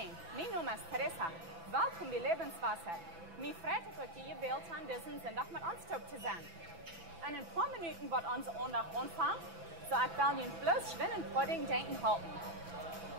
morning. Mijn naam is Erleesa. Welkom bij Lebenswasser. Mijn freut het dat je gewählt aan deze zondag met ons te zijn. In een paar minuten wordt onze aandacht aanvangen, so ik wil je bloos schwinnend pudding denken halten.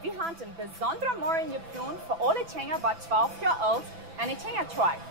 We hebben een bijzondere morgen gepland voor alle kinderen van 12 jaar oud en een kindertribe.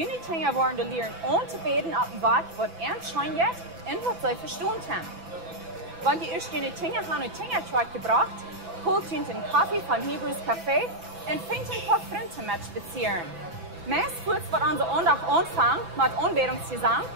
Jullie kinderen worden leren aan te beden op een weg wat ernst schijn gaat en wat zij verstaan hebben. Wanneer die eerst jullie kinderen van een kindertribe gebracht, holt je een koffie van Hebrews Café en vindt een paar vrienden met spazieren. Meest kurz wird unsere Andacht anfangen mit Anbetung zusammen.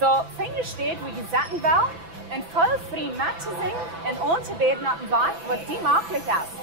So fängt steht, wo ihr satten will, in voll Frieden mitzusingen und anzubeten auf dem Weg, was die möglich ist.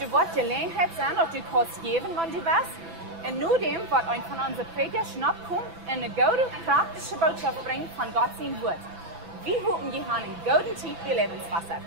Du wirst Gelegenheit sein, dass du kannst geben, wenn du willst. Und nur dem wird ein von unseren Prediger schnappkommen und eine gute, praktische Botschaft bringen von Gott sein Wort. Wir hoffen, ihr habt einen guten Tag für Lebenswasser.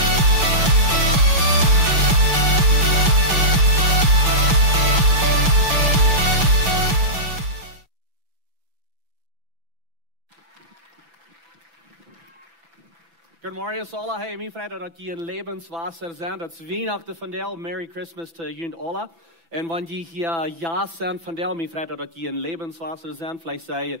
Marius alle, hey, mijn vrienden, dat je een Lebenswasser zijn. Dat is Weihnachten van deel. Merry Christmas to jullie alle. En wanneer je hier ja zijn van deel, mijn vrienden, dat je een Lebenswasser zijn. Vielleicht zei je,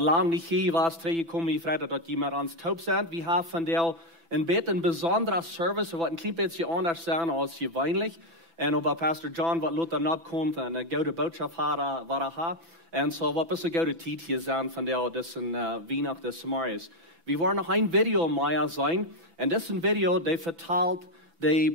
lang niet hier was, teruggekomen, mijn vrienden, dat je maar ons taub zijn. We hebben van deel een beetje een bijzondere service, wat een klein beetje anders zijn als gewöhnlich. En op Pastor John, wat Luther nog komt, en een goede boodschap had. En zo, wat is een goede tijd hier zijn van deel, dat is een Weihnachten des Marius. We worden nog een video mee zijn. En dat is een video die vertaalt de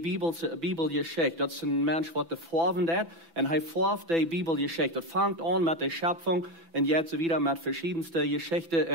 Bibelgeschichte. Dat is een mens wat de volgende deed. En hij volgt de Bibelgeschichte. Dat vangt aan met de Schöpfung. En jetzt wieder met verschiedenste geschichten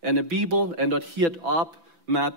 in de Bibel. En dat hield op met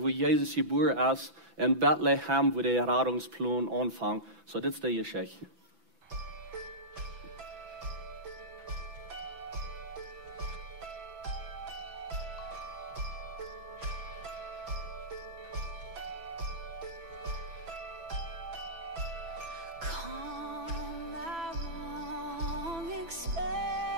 hoe Jezus geboren is. In Bethlehem, wo de Radungsplan aanvangt. Zo, dit is de geschichte.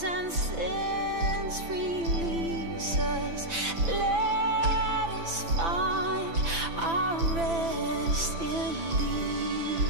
And sins release us. Let us find our rest in thee.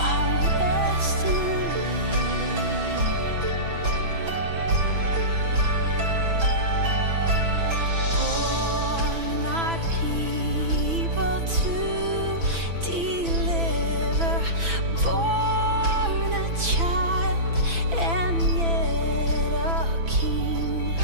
Our rest in thee. Born thy people to deliver. Born a child and yet a king,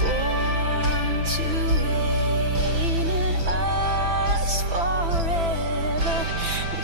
born to reign in us forever.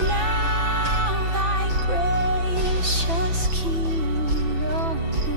Now thy gracious kingdom be.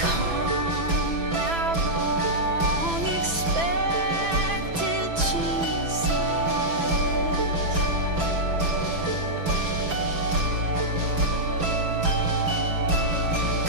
Come thou long expected Jesus.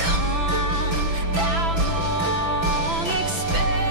Come thou long expected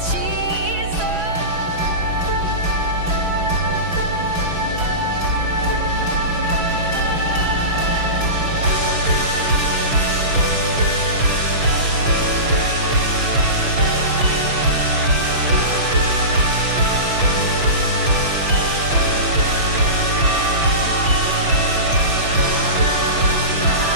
Jesus.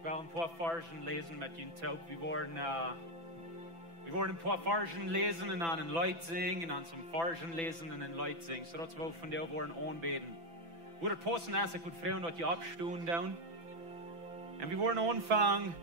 Ik wil een paar versen lezen met jullie taub. We worden een paar versen lezen en aan een Leut zingen en aan some versen lezen en een Leut zingen. Zodat we van deel worden aanbeden. Hoe het passen is, ik moet vragen dat je opstoen doen. En we worden aanvangen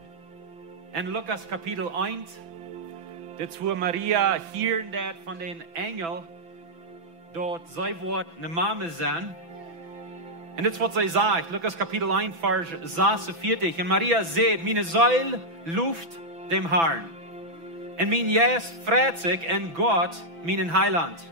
in Lukas kapitel 1. Dit is waar Maria hier dat van den engel dat zij wordt een mama zijn. En dit is wat zij zegt. Lukas kapitel 1 vers 46. En Maria zegt, mijn ziel loeft dem Herrn. En mijn geest freut zich in Gott, mijn Heiland.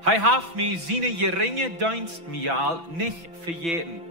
Hij heeft mij zijn geringe dienstmaal niet vergeten.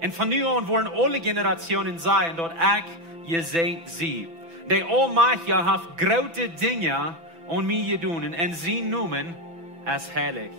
En van nu aan worden alle generationen zijn dat ik gezegend zie. De Almachtige heeft grote dingen aan mij gedaan en zijn noemen is heilig.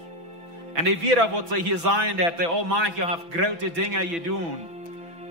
En de wieder wat zij hier zeggen, dat de Almachtige heeft grote dingen gedaan.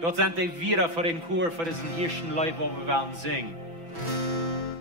Dort sind die wieder für den Chor, für diesen ersten Lied, wo wir werden singen.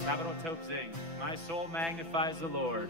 Aber dort auch singen. My soul magnifies the Lord.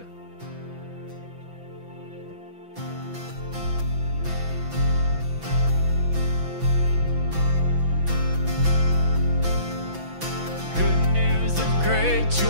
Good news of great joy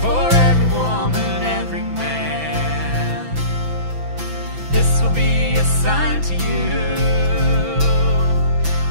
for every woman, every man. This will be a sign to you,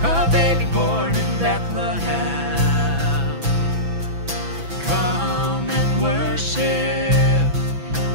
a baby born in Bethlehem. Come and worship,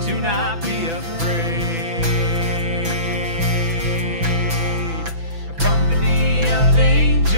do not be afraid. A company of angels,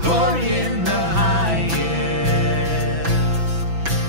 glory in the highest,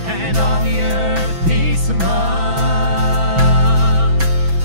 and on the earth peace among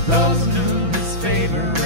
those in whom his favor rests.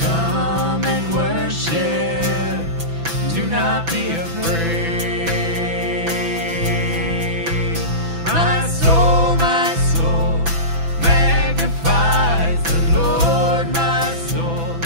Come and worship, do not be afraid. My soul magnifies the Lord. My soul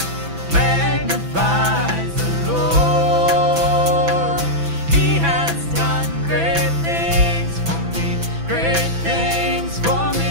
magnifies the Lord. He has done great things for me, great things for me.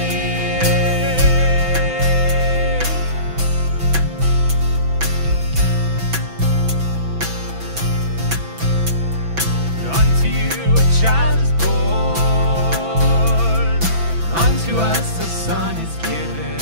Unto you a child is born, unto us a son is given.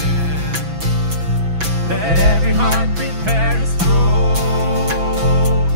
Let every heart prepare its throne,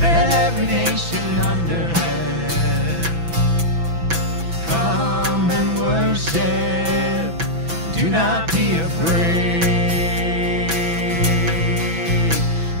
let every nation under heaven come and worship, do not be afraid.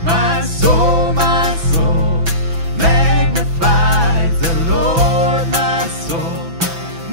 My soul magnifies the Lord. My soul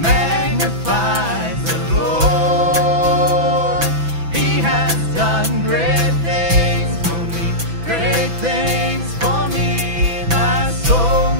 magnifies the Lord. He has done great things for me, great things for me. My soul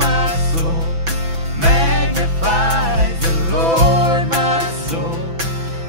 magnifies the Lord. My soul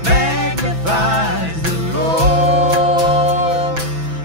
magnifies the Lord.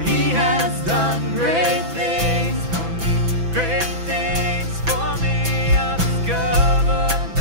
He has done great things for me, great things for me. Of his government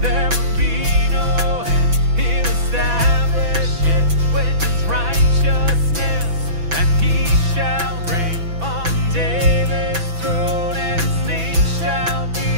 there will be no end. He'll establish it with his righteousness, and he shall reign on David's throne, and his name shall be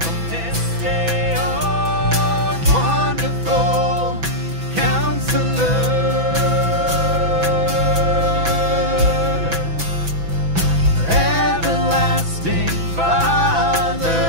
from this day on Wonderful Counselor, Everlasting Father,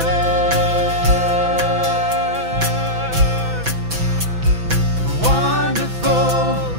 Wonderful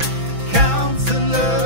Counselor,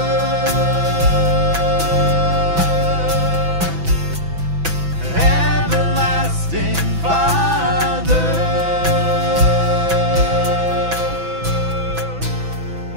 Everlasting Father.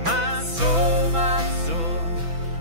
My soul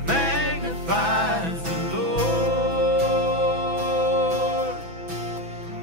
magnifies the Lord.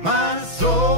My soul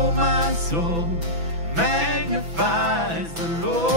magnifies the Lord.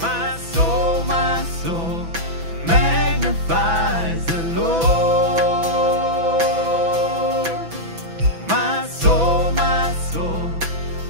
My soul magnifies the Lord. My soul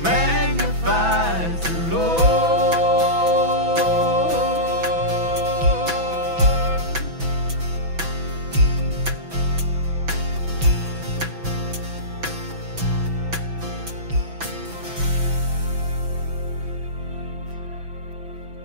magnifies the Lord.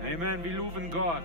Amen, wir loben Gott.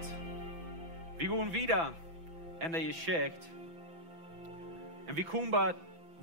Wir gehen wieder in der Geschichte. Und wir kommen bei,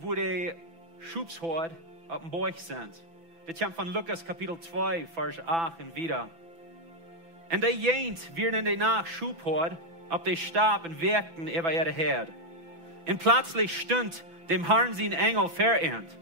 wo die Schubshort auf dem Bauch sind. Das kommt von Lukas Kapitel 2, Vers 8 und wieder. Und der Jent werden in der Nacht Schubhort auf den Stab und wirkten über ihre Herd. Und plötzlich stund dem Herrn sein Engel verehrt.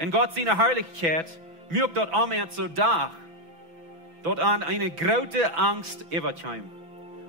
Und Gott seine Herrlichkeit mögt dort am so da. Dort an eine große Angst überkam.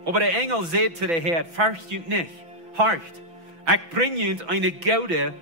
Aber der Engel sagt zu der Herd, fürchtet nicht, horcht, ich bringe Ihnen eine große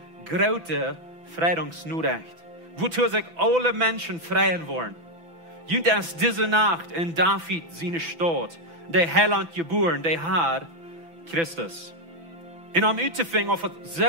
Freudungsnachricht, wozu sich alle Menschen freuen wollen. Jünd es diese Nacht in David seine Stadt, der Heiland geboren, der Herr Christus. Und am Utefing auf es so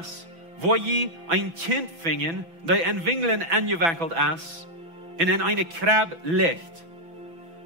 ist, wo je ein Kind fingen, der in Wingeln angewickelt ist, und in eine Krab liegt.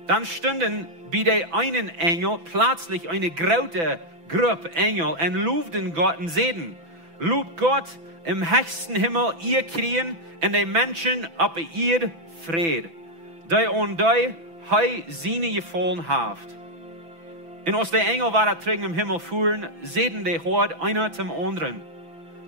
Dann stünden bei der einen Engel plötzlich eine große Gruppe Engel und lobten Gott und sagten, lobt Gott im höchsten Himmel ihr kriegen und die Menschen auf ihr Fried, die und die hei seine gefallen haft. Und als die Engel waren drüben im Himmel fuhren, sagten die Horde einer zum anderen,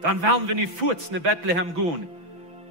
dann werden wir nicht fort nach Bethlehem gehen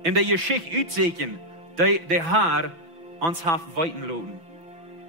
und die Geschichte aussehen, die der Herr uns hat weitenlassen.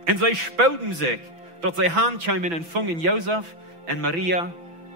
Und sie sputen sich, dass sie heimkamen und fingen Josef und Maria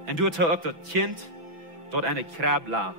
und dort auch das Kind dort eine Krab lag.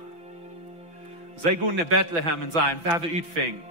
Sie gehen nach Bethlehem und sagen, wer wir utfingen,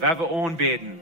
wer wir anbeten.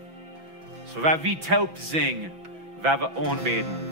So wer wie taub singen, wer wir anbeten.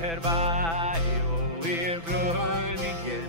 Herbei, o ihr Gläubigen,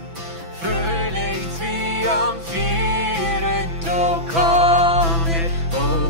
fröhlich triumphieren, o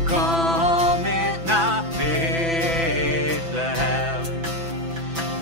kommet nach Bethlehem.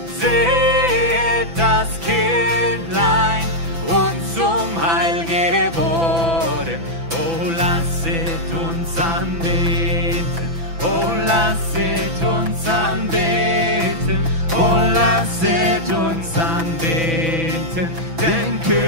Seht das Kindlein uns zum Heil geboren, o lasset uns anbeten, o lasset uns anbeten, o lasset uns anbeten, den König.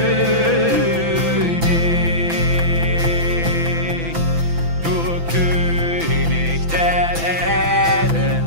Du König der Erden,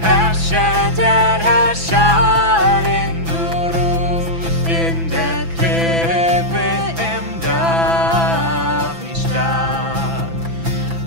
Herrscher der Herrscherin, du rufst in der Krippe im Davidstadt.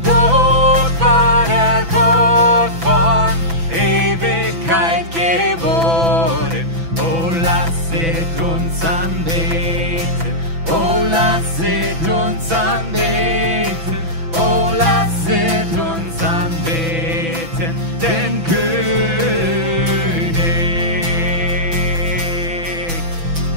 Dort war der Gott von Ewigkeit geboren. Oh, lasset uns anbeten, oh, lasset uns anbeten, oh, lasset uns anbeten, den König.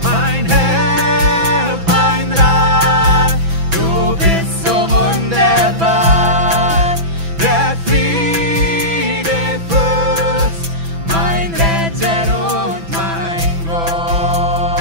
Mein Herr, mein Rat, du bist so wunderbar, der Friede Fürst, mein Retter und mein Gott.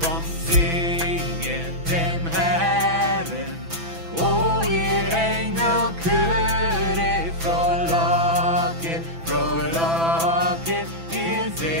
Kommt, singet dem Herrn, o ihr Engelchöre, frohlocket, frohlocket, ihr Seligen.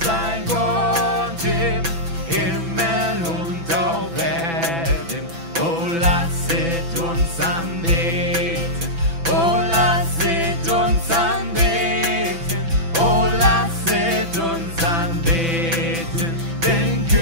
Sei Gott im Himmel und auf Erden, o lasset uns anbeten, o lasset uns anbeten, o lasset uns anbeten, den König.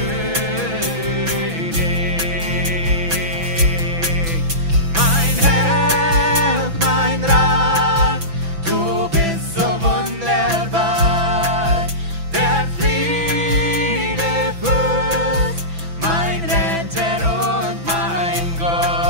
Mein Herr, mein Rat, du bist so wunderbar, der Friede Fürst, mein Retter und mein Gott.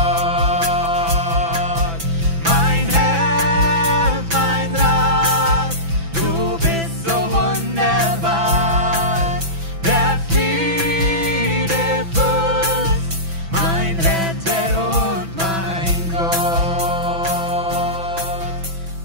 Mein Herr, mein Rat, du bist so wunderbar, der Friede Fürst, mein Retter und mein Gott.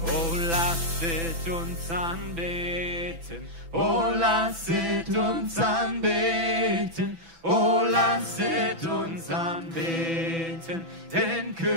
Oh, lasset uns anbeten, oh, lasset uns anbeten, oh, lasset uns anbeten, den König.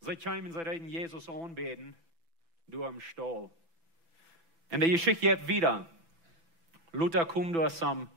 Sie kamen, sie reden Jesus anbeten, du am Stall. Und die Geschichte jetzt wieder. Luther kommt durch zum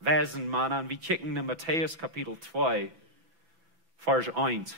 Wesen, Mann, an. Wir kicken in Matthäus Kapitel 2, Vers 1.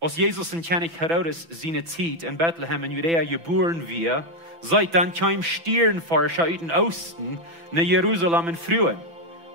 Als Jesus in König Herodes seine Zeit in Bethlehem in Judäa geboren wird, seit dann kam Sternforscher aus dem Osten nach Jerusalem in Frühen.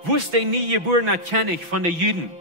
Wusste nie geborener König von den Juden.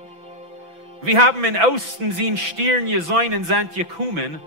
Wir haben im Osten seinen Stern gesehen und sind gekommen,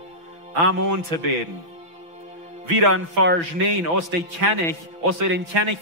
am anzubeten. wieder in Vers 9, aus den Kennig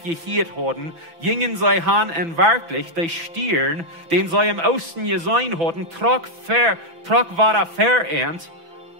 gehiert worden, gingen sie han en wirklich, die Stieren, den sie im Osten gesehen hatten, trok war er verernt,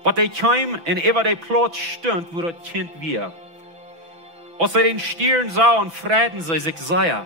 was die kam und über die Platz stund, wo das Kind wir. Als sie den Stieren sahen, freden sie sich sehr.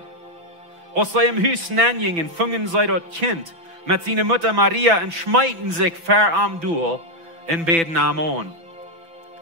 Als sie im Haus gingen, fingen sie das Kind mit seiner Mutter Maria und schmeiten sich ver am Duel und beten am an.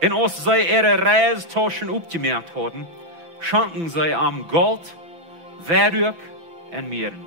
Und als sie ihre Reistaschen aufgemerkt hatten, schanken sie am Gold, Werk und Meeren.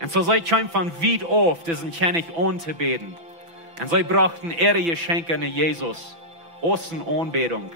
Und so sie kamen von weit auf, diesen König anzubeten. Und sie brachten ihre Geschenke an Jesus aus der Anbetung.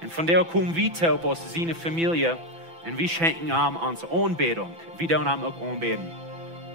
Und von der kommen wir auf aus seiner Familie und wir schenken ihm ans Anbetung. Wir tun ihm auch anbeten.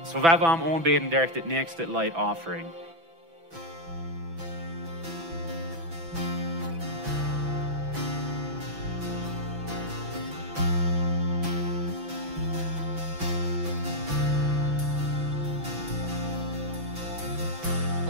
So wenn wir am Anbeten, der das nächste Light Offering.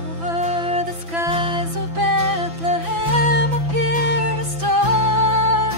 Over the skies of Bethlehem appeared a star,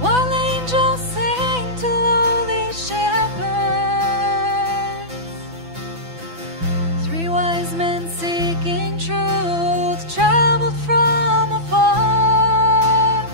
while angels sang to lowly shepherds. 3 wise men seeking truth traveled from afar,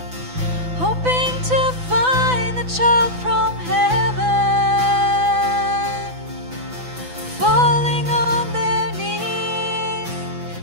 hoping to find the child from heaven. Falling on their knees,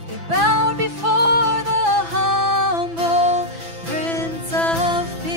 they bowed before the humble Prince of Peace.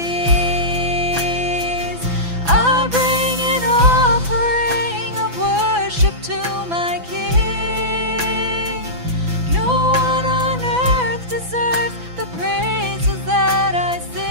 I bring an offering of worship to my King. No one on earth deserves the praises that I sing.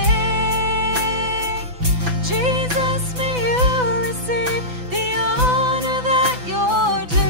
Jesus, may you receive the honor that you're due.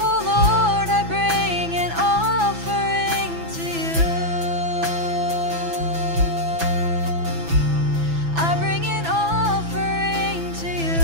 Oh Lord, I bring an offering to you. I bring an offering to you.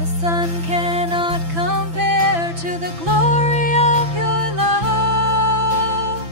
The sun cannot compare to the glory of your love.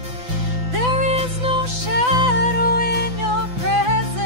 There is no shadow in your presence.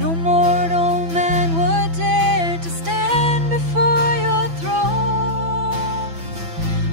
No mortal man would dare to stand before your throne,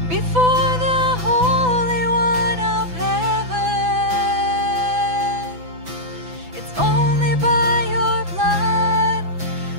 before the Holy One of heaven. It's only by your blood,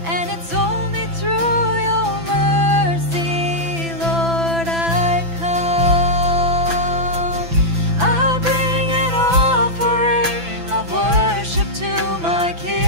and it's only through your mercy, Lord, I come. I'll bring an offering of worship to my King.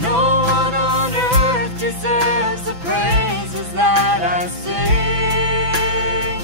No one on earth deserves the praises that I sing.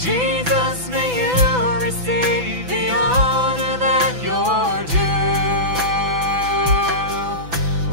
Jesus, may you receive the honor that you're due.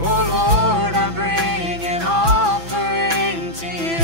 Oh Lord, I bring an offering to you.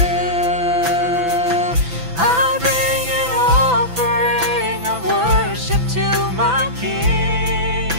I bring an offering of worship to my King.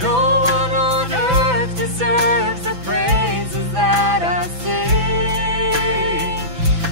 No one on earth deserves the praises that I sing.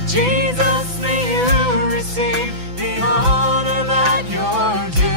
Jesus, may you receive the honor that you're due.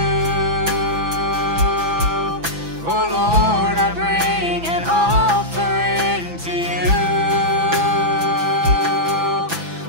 Oh Lord, I bring an offering to you.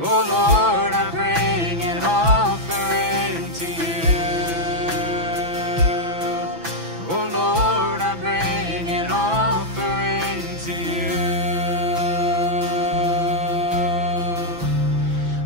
Oh Lord, I bring an offering to you. Oh Lord, I bring an offering to you.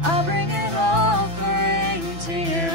I bring an offering to you.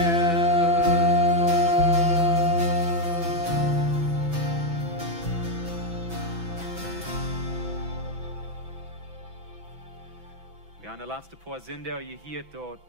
Wir haben die letzten paar Sender gehört dort.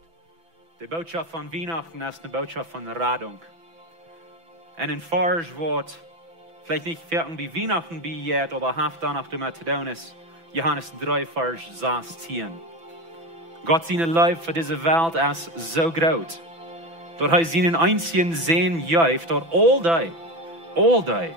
Die Botschaft von Weihnachten ist eine Botschaft von Radunk. Und in Vers wird vielleicht nicht fertig wie Weihnachten bejährt, aber haft danach immer zu tun ist. Johannes 3, Vers 16. Gott seine Liebe für diese Welt ist so groß, dass er seinen einzigen Sohn gibt, dass all die,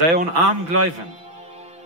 die on arm gleichen,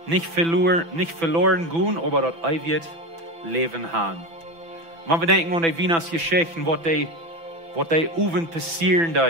nicht verloren gehen, aber dort ei wird Leben haben. Wenn wir denken an die Weihnachtsgeschichten, was die oben passieren da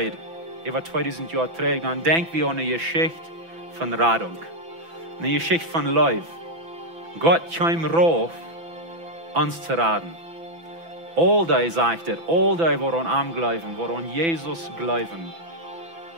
über 2000 Jahre trägt, dann denken wir an die Geschichte von Radunk, eine Geschichte von Leib. Gott kam rauf, uns zu raten. All die, sagt er, all die, die an ihm glauben, die an Jesus glauben,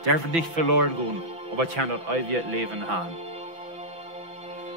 dürfen nicht verloren gehen, aber können dort ewig Leben haben.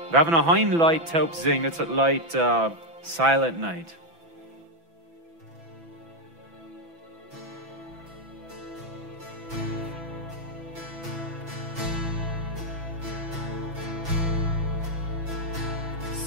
Wir haben noch ein Lied taub singen, das ist das Lied Silent Night.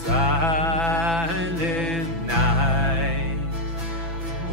Silent night,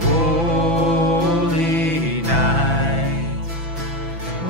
holy night,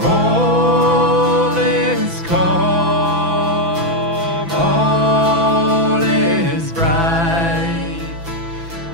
all is calm, all is bright,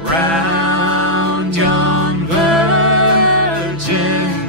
round yon virgin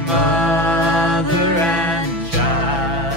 mother and child.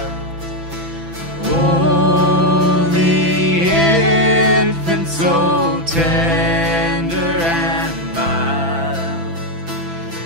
So tender and mild,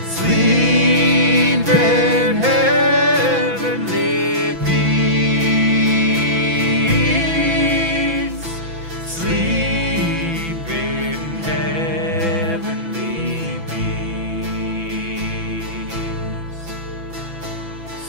sleep in heavenly peace, sleep in heavenly peace.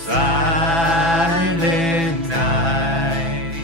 Silent night,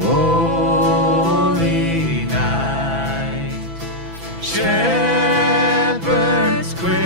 holy night, shepherds quick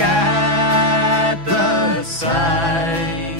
at the sight,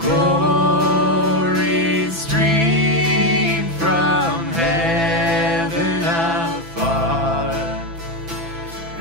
glory stream from heaven afar,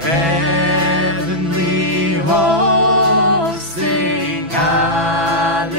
heavenly hosts sing hallelujah.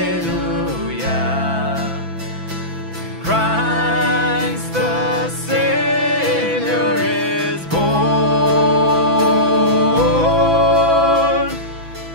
Christ the Savior is born.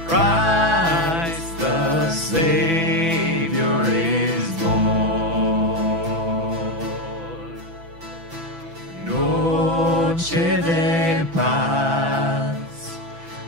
Christ the Savior is born. Noche de paz,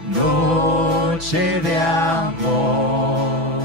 noche de amor,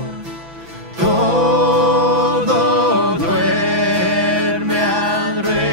todo duerme alrededor,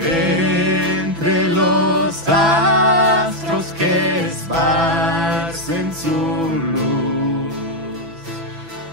entre los astros que esparcen su luz,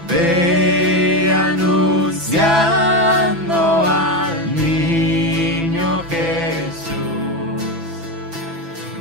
ve anunciando al niño Jesús.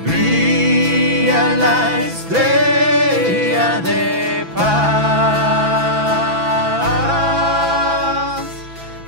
Brilla la estrella de paz,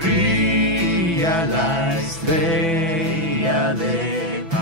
brilla la estrella de paz.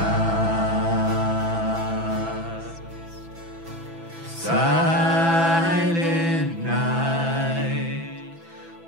Silent night,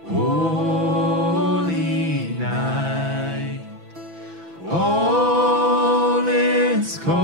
holy night, all is calm,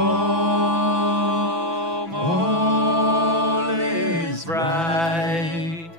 all is bright,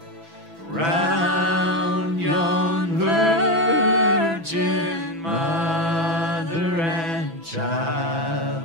round yon virgin mother and child,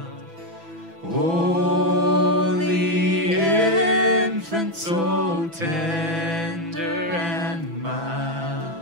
holy infant, so tender and mild,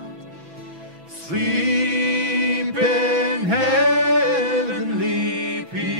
sleep in heavenly peace,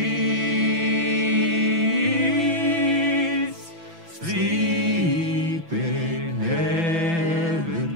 sleep in heavenly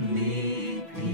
peace.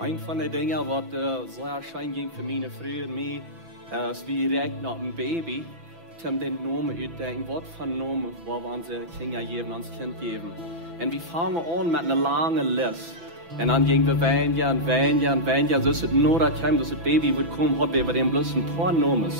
Een van de dingen wat zwaar schijn ging voor mijn vrouw en mij, is wie direct naar een baby, zum den Namen uitdenken, wat voor namen waar we onze kinderen geven, ons kind geven. En we vangen aan met een lange lijst. En dan gingen we wijnjaar en wijnjaar en wijnjaar, dus het nodig kwam, dus het baby would komen, hadden we dem bloß een paar namen.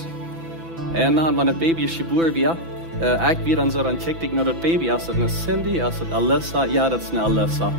En dan, wanneer het baby is geboren werd, ik weer dan zo, dan kijk ik naar dat baby, is dat een Cindy, is dat Erleesa? Ja, dat is een Erleesa.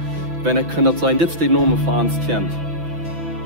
Wenn kan dat zijn, dit is de naam van ons kind.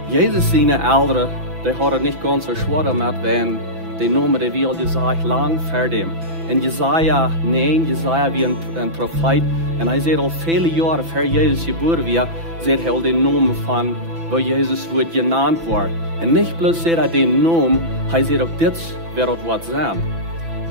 Jezus zijn ouderen, die hadden het niet ganz so schwer damit, wenn den Namen, der will gesagt, lang vor dem. In Jesaja 9, Jesaja wie ein Prophet, und er sagt auch viele Jahre vor Jesus geboren wird, sagt er den Namen von, wo Jesus wird genannt war. Und nicht bloß sagt er den Namen, er sagt auch, das wird was sein.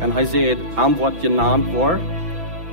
Und er sagt, am Wort genannt war,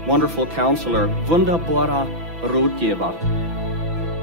Wonderful Counselor, Wundaboara, Ratgeber.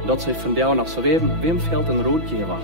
Dat zei van jou nog zo, wem fehlt een Ratgeber?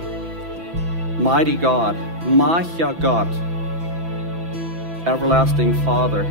Mighty God, Machtiger Gott, Everlasting Father,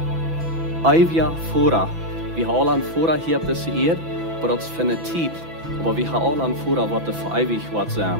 ewiger Führer. Wir haben einen Führer hier auf dieser Erde, aber das für eine Zeit, aber wir haben einen Führer, der für ewig wird sein.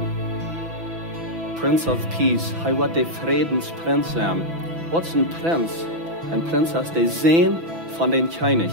Prince of Peace, er wird der Friedensprinz sein. Was ist ein Prinz? Ein Prinz ist der Sohn von dem König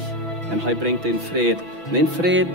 und er bringt den Frieden. Und den Frieden,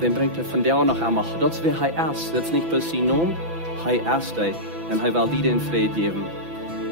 den bringt er von der nach einmal. Das will er erst, das ist nicht bloß sein Name, er erst und er will dir den Frieden geben.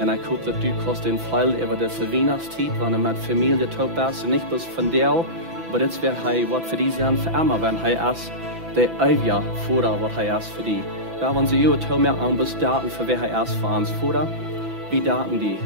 Und er guckt, dass du kannst den Fall über diese Weihnachtszeit, wenn er mit Familie tot bist, und nicht bloß von der, aber das wird er, was für die sein, für immer, wenn er erst der ewige Führer, was er erst für die. Da wenn sie tot mehr an, bis daten, für wer er erst für uns Führer, wie daten die?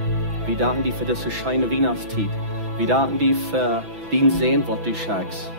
Wie daten die für diese scheine Weihnachtszeit? Wie daten die für den Sehen, was du schenkst?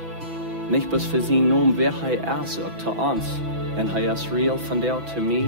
Nicht bloß für sie nun, wer er erst zu uns, und er ist real von der zu mir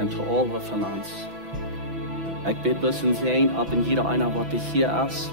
und zu allen von uns. Ich bitte bloß in Sehen, ab in jeder einer, was dich hier ist,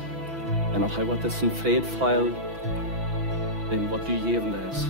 und auch er wird es in Frieden fallen, dem, was du geben ist.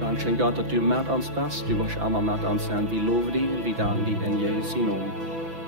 Dankeschön Gott, dass du mit uns bist, du wirst immer mit uns sein. Wir loben dich und wir danken dir in Jesu Namen.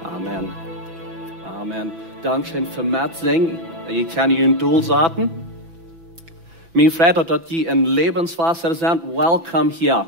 Amen. Amen. Dankeschön für Mitsingen. Ich kann Ihnen durchsagen. Mir freut, dass die in Lebenswasser sind. Welcome hier.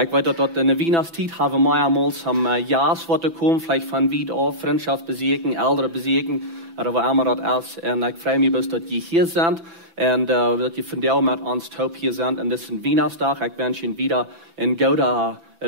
Ich weiß, dass in der Weihnachtszeit haben wir einmal zum Jahresworte kommen, vielleicht von wieder auf Freundschaft besiegen, Ältere besiegen, oder was immer das ist. Und ich freue mich, dass die hier sind und dass die von der mit uns taub hier sind. Und das ist ein Weihnachtstag. Ich wünsche Ihnen wieder einen guten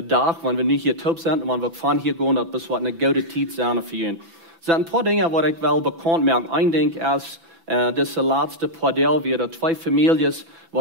Tag, wenn wir nicht hier taub sind und wenn wir von hier gehen, dass das eine gute Zeit sein für ihn. Es sind ein paar Dinge, die ich will bekannt machen. Ein Ding ist, das letzte Padel, wir zwei Familien,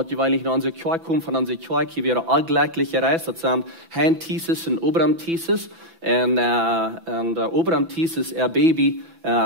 die weil ich in unsere Kirche komme, von unserer Kirche, wir allgleichlich gereist sind, Herrn Thesis und Obram Thesis. Und Obram Thesis, Baby,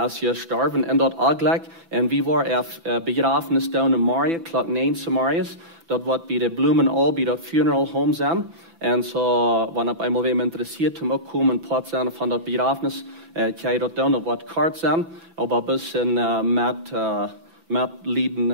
ist gestorben, und dort allgleich. Und wir waren Begrafenis down in Maria, Klock 9 zu Marias. Dort wird bei der Blumen all, bei der Funeral Home sein. Und so, wenn auf einmal wen interessiert, zum kommen und Part sein von der Begrafenis, kann ich dort down, wird Kart sein, aber ein bisschen mit Lieben,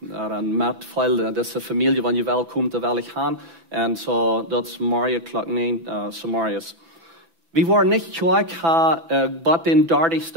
mit Fall, diese Familie, wenn ihr willkommt, da will ich haben. Und so, das ist Maria, Klock 9 zu Marias. Wir waren nicht gleich, bei den 30.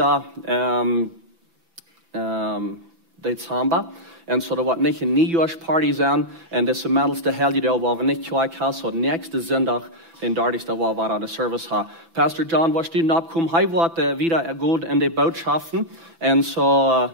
Dezember. Und so, da wird nicht eine Neujahrsparty sein. Und das ist der mittelste Helligtag, wo wir nicht gleich haben. So, nächsten Sonntag, den 30. wo wir den Service haben. Pastor John, was du nachkommen, er wird wieder gut in die Botschaften. Und so,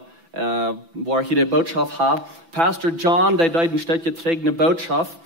wo hier die Botschaft hat. Pastor John, der deuten steht geträgt eine Botschaft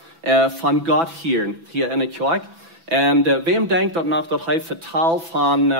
von Gott hier in der Kirche. Und wem denkt dort nach, dass er vertalt von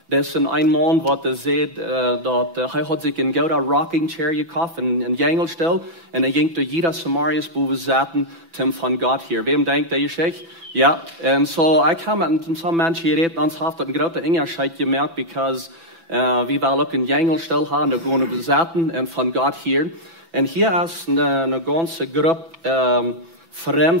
dessen ein Mann, was sieht, dass er hat sich ein guter Rocking Chair gekauft, ein Jängelstell, und ging durch jeder Samarias, wo wir saßen, von Gott hier. Wem denkt der Geschichte? Ja, und so, ich habe mit so Menschen geredet, und habe einen großen Unterschied gemerkt, because wir wollen auch ein Jängelstell haben, da gehen wir saßen, und von Gott hier. Und hier ist eine ganze Gruppe Freunde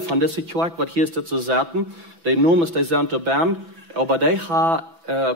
von dieser Kirche, was hier ist zu saßen. Der Name ist der Santa Band, aber der hat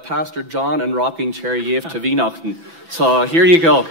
Pastor John and Rocking Chair gegeben zu Weihnachten. So, here you go.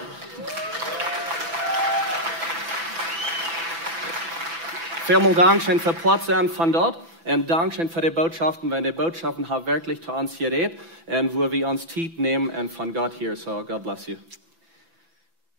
Vielen Dank schön für Porzellan von dort und Dankeschön für die Botschaften, weil die Botschaften haben wirklich zu uns geredet und wo wir uns Zeit nehmen und von Gott hier. So, God bless you.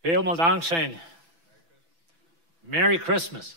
Vielen Dankeschön. Merry Christmas.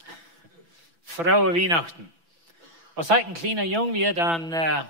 Frohe Weihnachten. Als ich ein kleiner Junge war, dann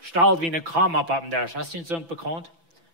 stahl wie eine Kam ab dem Dach. Hast du ihn so bekannt?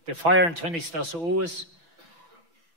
Der 24. so ist.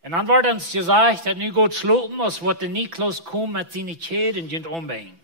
Und dann wurde uns gesagt, dass nu geht schlupen, als wird der Niklas kommen mit seinen Käden und umbringen.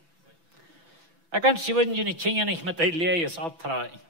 Ich ganz würden die Kinder nicht mit den Lehrers abtragen.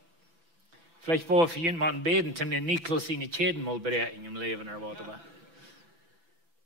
Vielleicht war für jemanden beten, um den Niklas seine Käden mal bereiten im Leben oder was.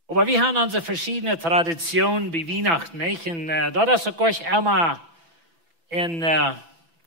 Aber wir haben unsere verschiedenen Traditionen bei Weihnachten, nicht? Und da ist auch immer in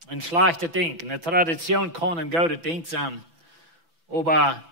ein schlechtes Ding. Eine Tradition kann ein gutes Ding sein. Aber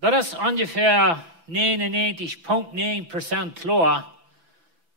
das ist ungefähr 99,9% klar,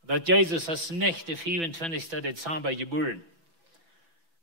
dass Jesus ist nicht der 24. Dezember geboren.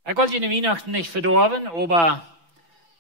Ich wollte in den Weihnachten nicht verdorben, aber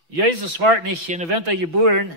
Jesus wird nicht in den Winter geboren.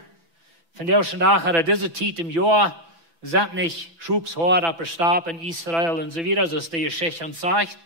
Von der schon nachher, diese Zeit im Jahr, sind nicht Schubshort abgestorben in Israel und so weiter, so ist die Geschichte uns sagt.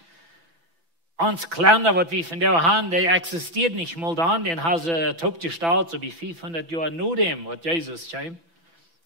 Uns Kleiner, was wir von der haben, der existiert nicht mal dann, den haben sie totgestellt, so wie 500 Jahre nur dem, was Jesus kam.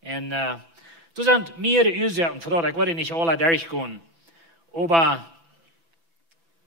Und das sind mehrere Ursachen für das, ich wollte nicht alle durchgehen. Aber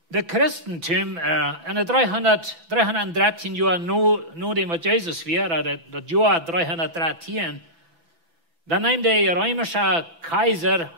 das Christentum, in den 313 Jahren nur dem, was Jesus war, das Jahr 313, dann nahm der römische Kaiser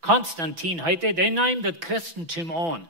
Konstantin heute, der nahm das Christentum an.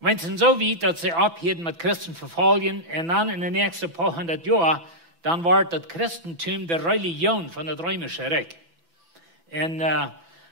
Wenn es so weit, dass sie abhielten mit Christenverfolgen, und dann in den nächsten paar hundert Jahren, dann war das Christentum der Religion von der römischen Reich. Und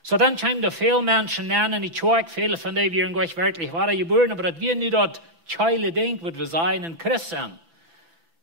so dann kamen da viele Menschen in die Kirche, viele von denen wir gleich wirklich waren geboren, aber das wir nicht dort Keile Ding, was wir sein, in Christen.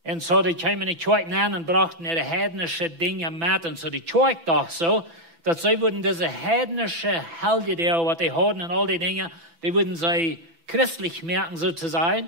Und so die kamen in die Kirche und brachten ihre heidnische Dinge mit. Und so die Kirche dachte so, dass sie würden diese heidnische Helden, was die hatten und all die Dinge, die würden sie christlich merken, so zu sein.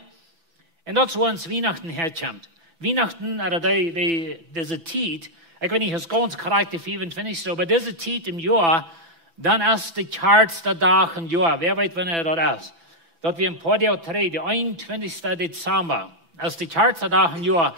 Und das, wo uns Weihnachten herkommt. Weihnachten, oder diese Zeit, ich weiß nicht, es ist ganz korrekt, die 25. aber diese Zeit im Jahr, dann ist die kälteste Tag im Jahr. Wer weiß, wann das ist? Dass wir ein paar Tage drehen, der 21. Dezember, ist die kälteste Tag im Jahr.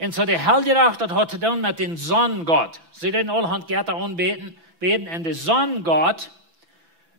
Und so der Heldendag, das hat zu tun mit dem Sonnengott. Sie den alle gerne anbeten, und der Sonnengott,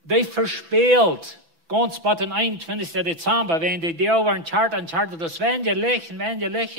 der verspielt, ganz bei den 21. Dezember, wenn die da waren, Chart, das werden ja Licht,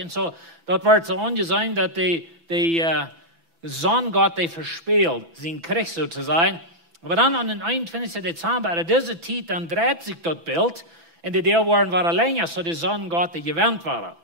und so, dort wird so angesehen, dass die Sonnengott, der verspielt, sein Krieg so zu sein. Aber dann an den 21. Dezember, an dieser Zeit, dann dreht sich das Bild, und die da waren länger, so die Sonnengott, die gewähnt waren.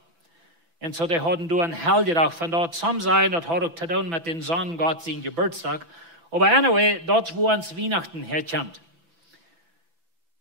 Und so, die hatten du ein Heldendag von dort zusammen sein, das hat auch zu tun mit dem Sonnengott, sein Geburtstag. Aber anyway, dort, wo uns Weihnachten herkommt.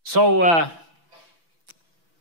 So,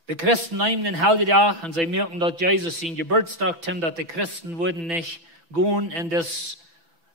die Christen nehmen den Heldendag und sie merken, dass Jesus seinen Geburtstag hat, dass die Christen würden nicht gehen in das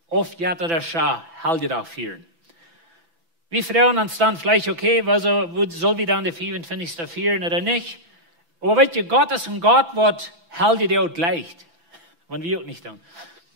aufjährische Heldendag feiern. Wir fragen uns dann vielleicht, okay, soll wir dann die 25. feiern oder nicht? Aber weißt du, Gott ist ein Gott, was Heldendag leicht. Und wir auch nicht tun.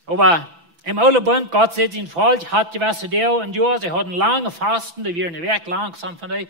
Aber im Alten Bund, Gott sieht sein Volk, hat gewisse Tage und Jahre, sie hatten lange Fasten, die werden weg langsam von euch.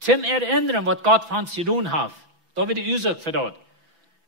Zum Erinnern, was Gott von uns zu tun hat. Da wird die Ursache für dort.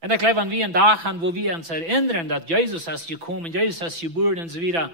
Und ich glaube, wenn wir einen Tag haben, wo wir uns erinnern, dass Jesus ist gekommen, Jesus ist geboren und so weiter,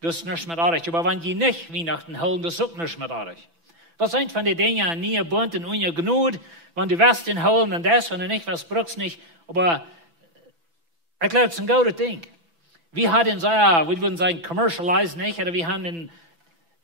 das ist nicht mehr dadurch. Aber wenn die nicht Weihnachten halten, das ist auch nicht mehr dadurch. Das sind von den Dingen, nie bunt und ohne Gnut. Wenn die Westen halten, dann das, wenn du nicht, was brauchst nicht. Aber ich glaube, es ist ein gutes Ding. Wir haben wir würden sagen, commercialized nicht, oder wir haben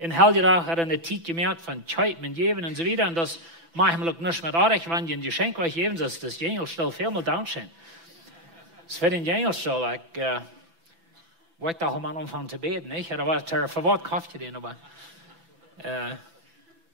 in Heldendag hat eine Zeit gemerkt von Zeit mit Geben und so weiter. Und das machen wir nicht mehr dadurch, wenn die ein Geschenk euch geben, dass das Jängelstall viel mehr downstehen. Das ist für den Jängelstall. Ich wollte auch mal anfangen zu beten, nicht? Oder was, für was kauft ihr den? Aber,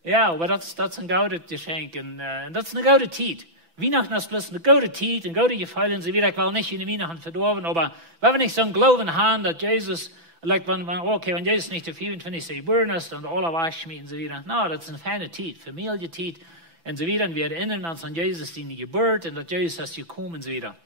ja, aber das ist ein gutes Geschenk. Und das ist eine gute Zeit. Weihnachten ist bloß eine gute Zeit, ein gute Gefallen und so weiter. Ich will nicht in die Weihnachten verdorben, aber wenn wir nicht so einen Glauben haben, dass Jesus, wenn Jesus nicht der 24. geboren ist und alle Waschmied und so weiter, das ist eine feine Zeit, Familienzeit und so weiter. Und wir erinnern uns an Jesus, die Geburt und dass Jesus ist gekommen und so weiter.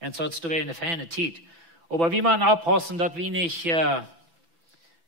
Und so ist es eine feine Zeit. Aber wie man aufpassen, dass wir nicht, ich weiß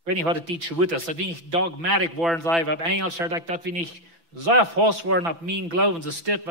nicht, was das deutsche Wort ist, dass wir nicht dogmatic worden sind, auf Englisch, dass wir nicht so fast worden auf meinen Glauben, so steht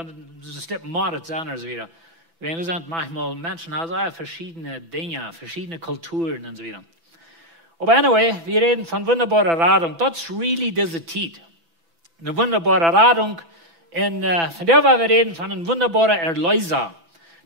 Mord sein und so weiter. Wir sind manchmal Menschen, also verschiedene Dinge, verschiedene Kulturen und so weiter. Aber anyway, wir reden von wunderbarer Radung. Das ist really diese Zeit. Eine wunderbare Radung. Und von der wir reden von einem wunderbaren Erleesa.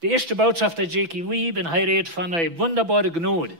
Die erste Botschaft der J.K. Weeb, und er redet von einer wunderbaren Gnade.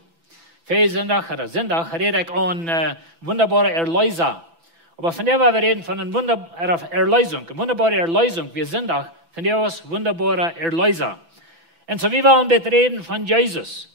Für Sonntag rede ich an wunderbare Erleesa. Aber von der wir reden von einer Erlösung. Eine wunderbare Erlösung. Wir sind da von der aus wunderbare Erleesa. Und so wir wollen reden von Jesus.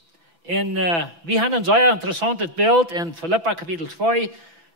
Und wir haben ein sehr interessantes Bild in Philippa Kapitel 2.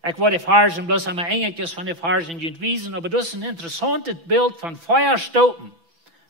Ich wollte die Versen bloß einmal Engeltjes von den Versen wiesen, aber das ist ein interessantes Bild von Feuerstopen.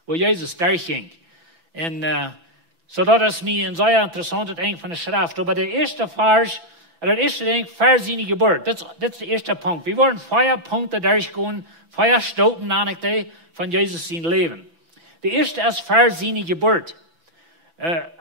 wo Jesus durchging. Und so das ist mir ein sehr interessantes Ding von der Schrift. Aber der erste Vers, der erste Ding, Vers seine Geburt. Das ist der erste Punkt. Wir wollen 4 Punkte durchgehen, 4 Stufen von Jesus sein Leben. Der erste ist Vers seine Geburt.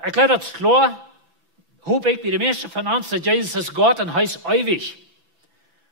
Ich glaube, das ist klar, hoop ik bij de meeste van ons dat Jezus is God en hij is ewig.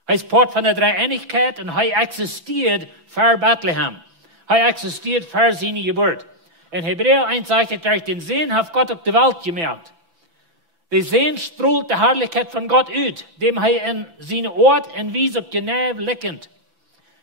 Hij is part van de dreieinigheid en hij existeert voor Bethlehem. Hij existeert voor zijn geboorte. In Hebräer 1 zegt het, durch den Sehen heeft God op de wereld gemerkt. De Sehen strahlt de Herrlichkeit van God uit, dem hij in zijn Ort en wies op geneve likkend.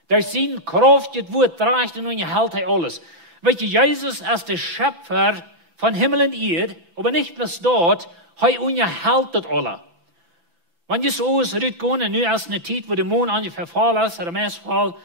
Durch zijn kracht het woord draagt en onderhält hij alles. Weet je, Jezus is de Schöpfer van Himmel en Erde, aber nicht bloß dort, hij onderhält dat alle. Want je zo is uitgaan en nu is een tijd waar de maan aan je verval is, er meest val,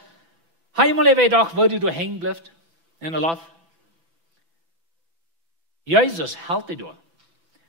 hij moet even dag waar du heen blijft in de lucht. Jezus hält die door.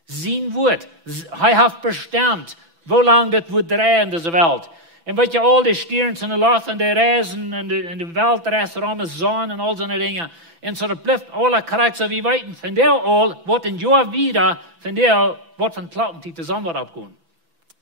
Zijn woord, hij heeft bestemd, hoe lang dat wordt draaien in deze wereld. En weet je, al die sterren in de lucht en de reizen en de wereldreis rond de zon en al zo'n dingen. En zo dat blijft alle krijgt, zo wie weten, van der al wordt een jaar wieder, van der wordt van klappen die zon wordt opgaan.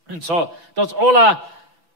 En zo, dat is alle,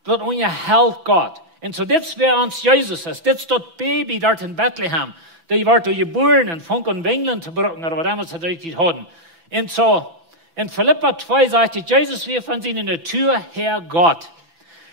dat onderhält God. En zo, dit is waar ons Jezus is. Dit is dat baby daar in Bethlehem. Die wordt geboren en vond een wingelen te brokken, of wat ze richtig hadden. En zo, in Philippa 2 zegt hij, Jezus weer van zijn natuur her God.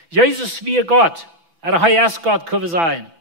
Jezus weer God. Hij is God kunnen zijn.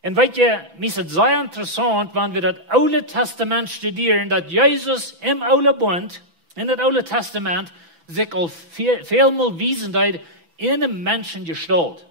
En weet je, mij is het zeer interessant, wanneer we het Oude Testament studeren, dat Jezus im Oude Bund, in het Oude Testament, zich al veelmaal wezen dat in een mensen gestalt.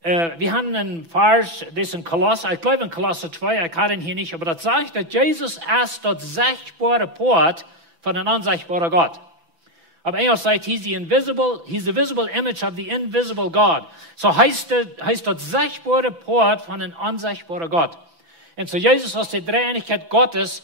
We hebben een vers, dat is in Kolosser, ik geloof in Kolosser 2, ik had het hier niet, maar dat zegt dat Jezus is dat zichtbare poort van een onzichtbare God. Op Engels zegt he's the visible image of the invisible God. So heißt dat zichtbare poort van een onzichtbare God. En zo Jezus als de dreieinigheid Gottes,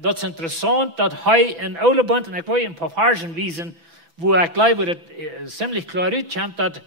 dat is interessant, dat hij in Oude Bund, en ik wil je een paar versen wijzen, wo ik geloof, wo het ziemlich klar uitkomt,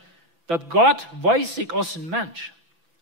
dat God weiß sich als een mens.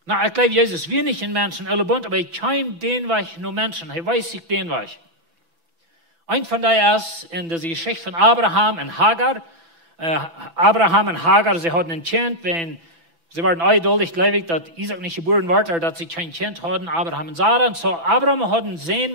Nou, ik geloof Jezus weer niet een mens in Oude Bund, aber hij komt den weg nur Menschen, hij weiß sich den weg. Ein von der ist in der Geschichte von Abraham und Hagar. Abraham und Hagar, sie hatten ein Kind, sie waren eindeutig gläubig, dass Isaac nicht geboren wurde, oder dass sie kein Kind hatten, Abraham und Sarah. Und so Abraham hat einen Sohn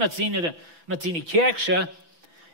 mit seiner Kirche.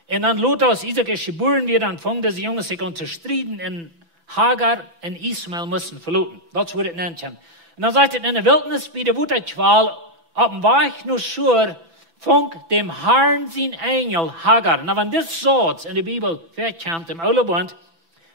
Und dann Lot aus Isaac ist geboren, wird dann fing diese Jungs sich an zu streiten, und Hagar und Ismael mussten verloren. Das wurde es nennt. Und dann sagt er, in der Wildnis bei der Wutterqual, auf dem Weg nur Schur, funk dem Herrn sein Engel Hagar. Na, wenn das so in der Bibel vorkommt, im Oude Bund,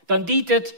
dann dient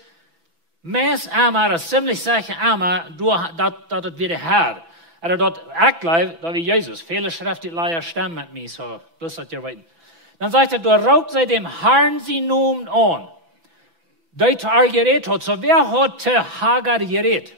meest einmal, das ziemlich sicher einmal, dass es wieder Herr. Also, dat ich glaube, dass wie Jesus, viele Schriftleier stimmen mit mir, so, bloß dass ihr weiten. Dann sagt er, du raubt sie dem Herrn sein Namen an, der zu ihr geredet hat. So, wer hat zu Hagar geredet?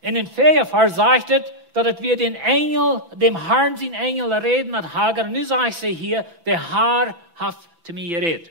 In den Vers sagt es, dass wir den Engel, dem Herrn sein Engel reden mit Hagar. Und nu sage ich sie hier, der Herr hat zu mir geredet.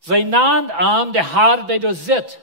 Sie nannt an, der Herr, der du sitzt.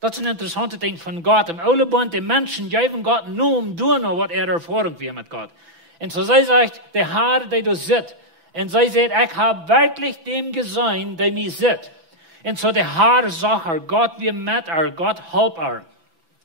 Das ist ein interessantes Ding von Gott. Im Oude Bund, die Menschen geben Gott nur tun, was erfahren wir mit Gott. Und so sie sagt, der Herr, der du sitzt. Und sie sagt, ich habe wirklich dem gesehen, der mir sitzt. Und so der Herr sagt, Gott wir mit Gott help er.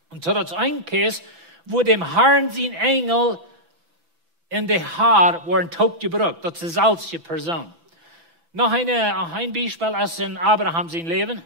Und so das ist ein Case, wo dem Herrn sein Engel in der Haar waren tot gebracht. Das ist als die Person. Noch ein Beispiel ist in Abraham sein Leben.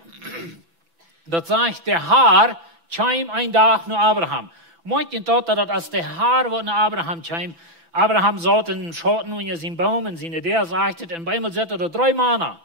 Das sagt, der Haar kam ein Tag nach Abraham. Manche dort, dass als der Haar wo nach Abraham kam, Abraham saß in den Schatten unter seinem Baum und seine der sagte, und bei ihm sind da 3 Männer.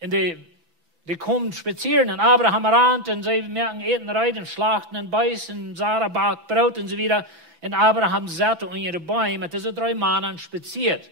Und die kommen spazieren und Abraham rannt und sie merken, eten, reiten, schlachten und beißen, Sarah backt Brot und so wieder. Und Abraham satt unter ihre Bäume mit diesen 3 Männern spaziert.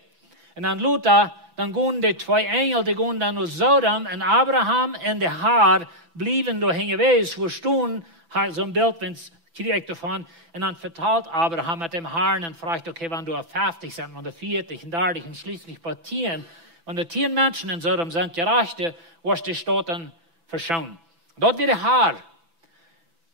Und dann Luther, dann gehen die 2 Engel, die gehen dann nach Sodom und Abraham und der Haar blieben da hängen gewesen, wo Stunden, so ein Bild, wenn es kriegt davon. Und dann verteilt Abraham mit dem Haar und fragt, okay, wenn du auf 50 sind, wenn du 40 und 30 und schließlich bei 10, und die 10 Menschen in Sodom sind gerechte, was die Stadt dann verschont. Dort wird der Haar.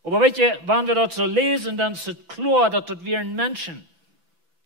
Aber wenn wir das so lesen, dann ist es klar, dass das wir ein Menschen.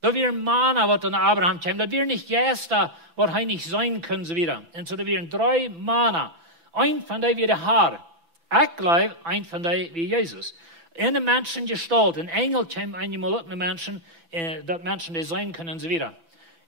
Da wir Mana, was an Abraham kam, da wir nicht Gäste, was er nicht sein können, so wieder. Und so da wir 3 Mana. Ein von denen wie der Haar. Ich glaube, ein von denen wie Jesus. In der Menschengestalt, ein Engel kam einmal auf den Menschen, dass Menschen die sein können und so wieder.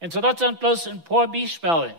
Und so das sind bloß ein paar Beispiele.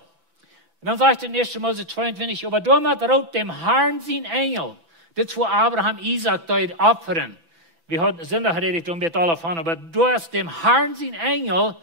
Und dann sagt er in 1. Mose 22, aber damals raubt dem Herrn sein Engel, das wo Abraham Isaac dort opfern. Wir sind da geredet und wir alle von, aber du hast dem Herrn sein Engel,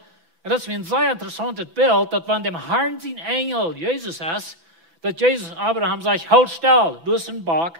und das ist ein sehr interessantes Bild, dass wenn dem Herrn sein Engel Jesus ist, dass Jesus Abraham sagt, halt still, du bist ein Bock,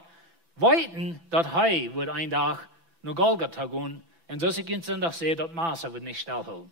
weiten, dass er wird ein Tag nach Golgatha gehen, und so ist es in der See, dass Maße wird nicht stillhalten.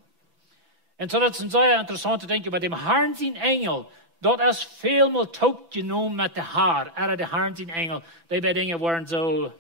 Und so, das ist ein sehr interessantes Denken, bei dem Herrn sein Engel, dort ist vielmal taugt genommen mit dem Haar, der Herrn sein Engel, die bei Dingen waren so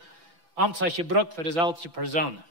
amtlich gebraucht für die selbst Person.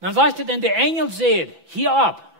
Dann sagt er, denn der Engel sagt, hier ab,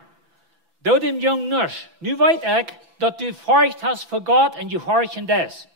du dem Jungen nicht, nu weiß ich, dass du Furcht hast vor Gott und du horchst in das.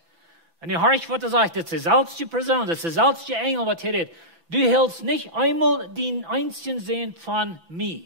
Und du horchst, was er sagt, das ist die selbst Person, das ist der selbst Engel, was hier redet. Du hältst nicht einmal den einzigen Sehen von mir.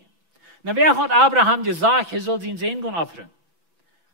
Na, wer hat Abraham gesagt, er soll seinen Sehen gehen opfern?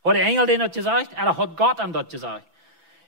Hat der Engel den das gesagt? Oder hat Gott ihm das gesagt?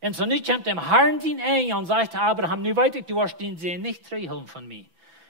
Und so nu kommt dem Herrn sein Engel und sagt zu Abraham, nu weiß ich, du wirst den Sehen nicht trennen von mir.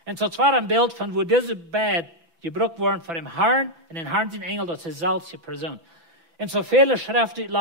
Und so zwar ein Bild von, wo diese Bett gebraucht worden von dem Herrn und den Herrn sein Engel, das ist selbst die Person. Und so viele Schriften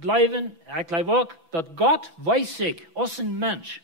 bleiben, ich glaube auch, dass Gott weiß sich als ein Mensch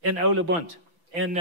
in Oule Bund. In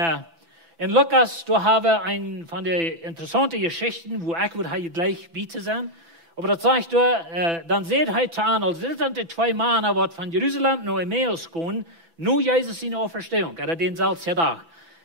Lukas, da haben wir eine von den interessanten Geschichten, wo ich würde gleich bieten sein. Aber das sagt er, dann seht heute an, als das sind die 2 Männer, die von Jerusalem nach Emmaus gehen, nur Jesus in der Auferstehung, oder den selben Tag.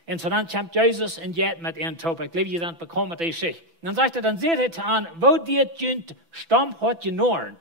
Und so dann kommt Jesus und geht mit ihren Top. Ich glaube, ihr seid bekommen die Geschichte. Und dann sagt er, dann seht heute an, wo dir die Stamm hat genoren.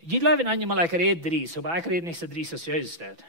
Ich glaube einmal, ich rede dries, aber ich rede nicht so dries, als Jesus steht.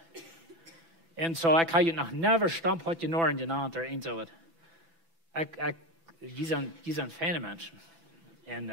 Und so, ich habe noch never Stamm hat genoren genannt, oder ein so was. Die sind feine Menschen. Und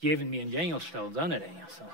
geben mir einen Engel stellen, so eine Dinge. So,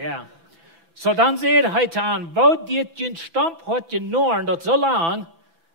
ja. So dann seht heute an, wo dir den Stamm hat genoren, dat so lang,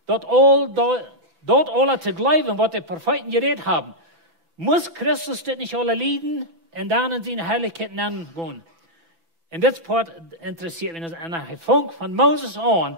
dort alle zu glauben, was die Propheten geredet haben. Muss Christus das nicht alle leiden und dann in seine Herrlichkeit nennen gehen? Und das Part interessiert mich, an der Funk von Moses an,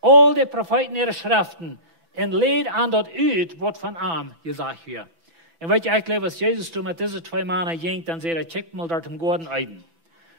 all die Propheten ihre Schriften, und lädt an dort ut, was von ihm gesagt wird. Und weet je, ich glaube, was Jesus tut mit diesen 2 Männern ging, dann sagt er, check mal dort im Garten ein.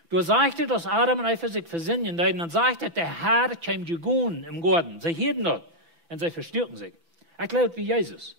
Du sagst, dass Adam und Eva sich versinnen, und dann sagt er, der Herr kam gegangen im Garten. Sie hielten dort und sie verstörten sich. Ich glaube, wie Jesus.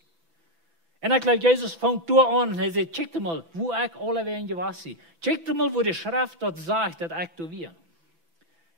Und ich glaube, Jesus fängt da an und er sagt, check mal, wo ich alle werden gewaschen. Check mal, wo die Schrift dort sagt, dass ich da wir.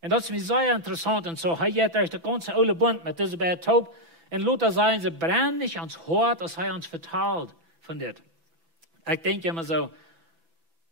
Und das ist mir sehr interessant. Und so, er geht durch den ganzen Oule Bund mit dieser beiden Taub. Und Luther sagen, sie brennen nicht ans Hort, als er uns verteilt von dit. Ich denke immer so,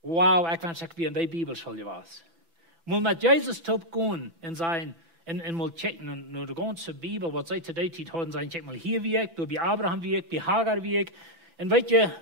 wow, ich wünsche, ich wie in der Bibel schon was. Mal mit Jesus taub gehen und sein, und mal checken, und nur die ganze Bibel, was sie zu der Zeit haben, sagen, check mal hier wie ich, du wie Abraham wie ich, wie Hagar wie ich. Und weißt du,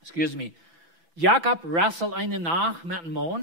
excuse me, Jakob wrestelt einen nach mit einem Mann,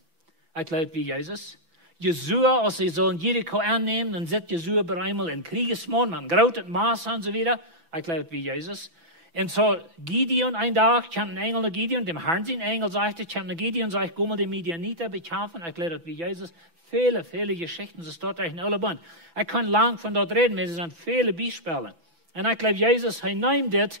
ich glaube wie Jesus. Jesua, als sie sollen Jericho annehmen, dann sitzt Jesua bereits in Kriegsmann, man grautet Maß und so wieder, ich glaube wie Jesus. Und so Gideon ein Tag, kam ein Engel nach Gideon, dem Herrn sein Engel sagte, kam nach Gideon, sagt, guck mal, die Midianiter bekämpfen, ich glaube wie Jesus. Viele Geschichten, das dort in alle Band. Ich kann lang von dort reden, aber es sind viele Beispiele. Und ich glaube, Jesus, er nimmt das,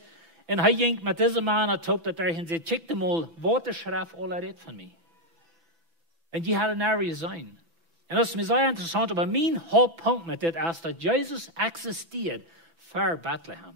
und er ging mit diesem Mann und taugt das und sagt, check mal, was die Schrift alle redet von mir. Und die hat eine sein. Und das ist mir sehr interessant, aber mein Hauptpunkt mit dem ist, dass Jesus existiert für Bethlehem.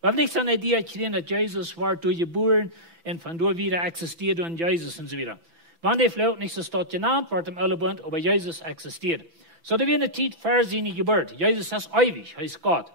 Wir haben nicht so eine Idee gesehen, dass Jesus war durchgeboren und von dort wieder existiert und Jesus und so weiter. Wenn die vielleicht nicht so dort genannt wird im Allebund, aber Jesus existiert. So, da wird eine Zeit für seine Geburt. Jesus ist ewig, er ist Gott.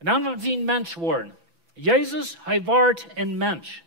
Und dann wird sie ein Mensch worden. Jesus, er wird ein Mensch.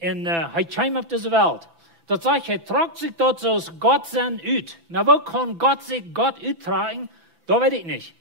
Und er kam auf diese Welt. Das sagt, er tragt sich dort so als Gott sein ut. Na, wo kann Gott sich Gott uttragen? Da weiß ich nicht.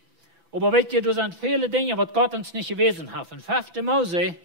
Aber weißt du, da sind viele Dinge, was Gott uns nicht gewesen hat. In 5. Mose,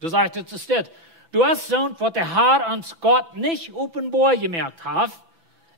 du sagst, es ist das. Du hast so, was der Herr uns Gott nicht offenbar gemerkt hat,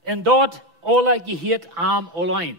und dort alle gehört arm allein.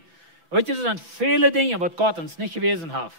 Weißt du, das sind viele Dinge, was Gott uns nicht gewesen hat.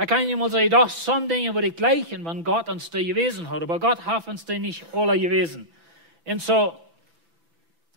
Ich kann Ihnen mal sagen, doch, some Dinge würde ich gleichen, wenn Gott uns da gewesen hat, aber Gott hat uns da nicht alle gewesen. Und so,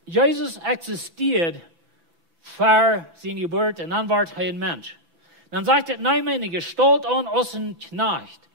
Jesus existiert für seine Geburt und dann wird er ein Mensch. Dann sagt er, nein, meine Gestalt an aus dem Knecht.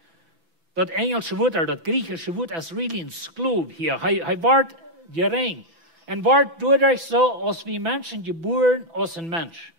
Das englische Wort, das griechische Wort, ist really ein Sklub hier. Er wird gering. Und wird dadurch so, als wie Menschen geboren aus einem Mensch.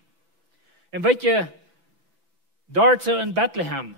Und weet je, dort so in Bethlehem,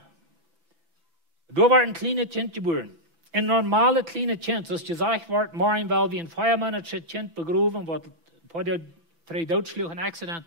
da war ein kleines Kind geboren. Ein normales kleines Kind, das gesagt wird, morgen weil wie ein feiermannisches Kind begraben, was vor der 3 Todschläge in Accident.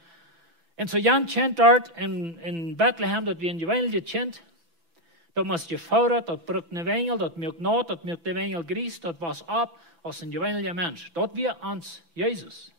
Und so ein Kind dort in Bethlehem, das wie ein gewöhnliches Kind, das muss gefordert, das braucht eine Wengel, das milkt not, das milkt die Wengel grießt, das was ab, als ein gewöhnlicher Mensch. Das wir ans Jesus.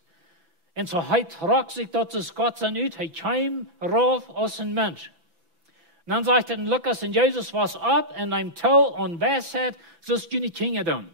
Und so tragt sich das Gott sein ut, kam rauf aus ein Mensch. Und dann sagt er in Lukas, und Jesus was ab, und einem Tal und Weisheit, so ist die Kinder dann.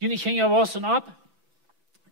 Die Kinder wasen ab,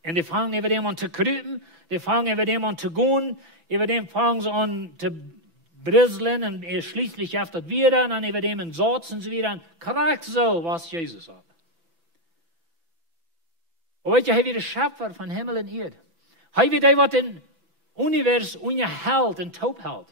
und die fangen über dem an zu krüpen, die fangen über dem an zu gehen, über dem fangen sie an zu brisseln, und schließlich auf das wieder, und dann über dem in Salz und so wieder, und kriegt so, was Jesus ab. Und weet je, hij is de schepper van hemel en aarde. Hij weet hij wat in Universum unterhält und taub hält.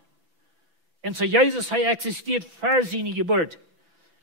Und so Jesus, hij existiert für seine Geburt.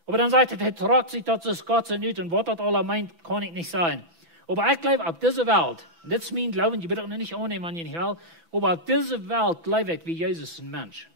Aber dann sagt er tragt sich, das ist Gott sein Nüt, und was das alle meint, kann ich nicht sein. Aber ich glaube, auf dieser Welt, und das ist mein Glauben, die bitte auch nicht annehmen, wenn ihr nicht will, aber auf dieser Welt glaube ich, wie Jesus ein Mensch.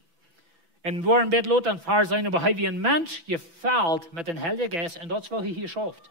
Und wir ein bisschen dann fair sein, aber hij wie ein Mensch gefällt mit dem Heiligen Geist, und das, was er hier schafft.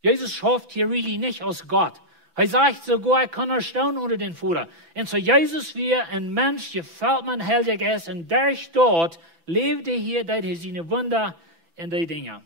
Jesus schafft hier really nicht aus Gott. Er sagt sogar, er kann erstaunen unter den Futter. Und so Jesus wie ein Mensch, gefällt man Heiliger Geist, und durch dort lebt er hier, dass er seine Wunder in die Dinge.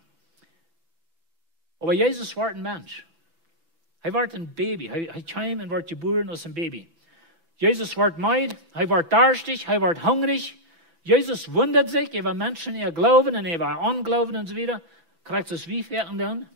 Aber Jesus war ein Mensch. Er war ein Baby. Er kam und war geboren als ein Baby. Jesus war meid, er war durstig, er war hungrig. Jesus wundert sich über Menschen, die glauben und über Unglauben und so weiter. Kriegt es wie fern dann?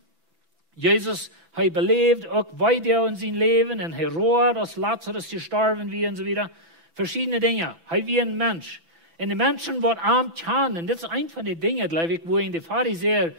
Jesus, hij beleeft ook weiter in zijn leven en hij roert als Lazarus gestorben wie und so wieder. Verschiedene Dinge. Hij wie ein Mensch. Und die Menschen worden arm kann. Und das ist ein von den Dingen, glaube ich, wo in die Pharisäer,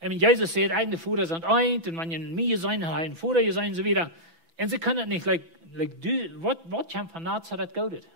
Jesus sagt, eigene Futter sind ein, und wenn ihr mir sein, ein Futter sein, so wieder. Und sie können nicht, was kann von Nazareth gaudet?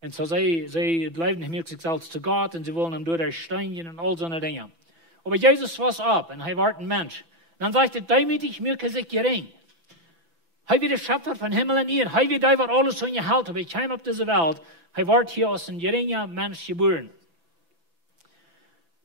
Und so sie bleiben nicht mehr sich selbst zu Gott, und sie wollen ihm durch den Stein und all so eine Dinge. Aber Jesus was ab, und er war ein Mensch. Dann sagt er, demütig mirke sich gering. Hij wie der Schöpfer von Himmel und Erde. Hij wie der, was alles so gehalten. Aber ich kam auf diese Welt. Hij wordt hier als ein geringer Mensch geboren.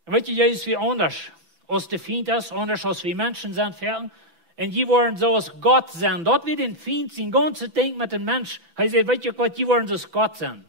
Und weet je, Jesus wie anders als der Feind ist, anders als wir Menschen sind, fern. Und die wollen so als Gott sein. Dort wie den Feind sein ganzes Ding mit dem Mensch. Er sagt, weet je Gott, die wollen so als Gott sein.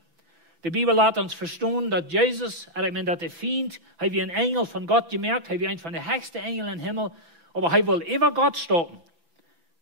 Die Bibel lässt uns verstehen, dass Jesus, dass der Feind, er wie ein Engel von Gott gemerkt, er wie ein von den höchsten Engeln im Himmel, aber er will immer Gott stoppen.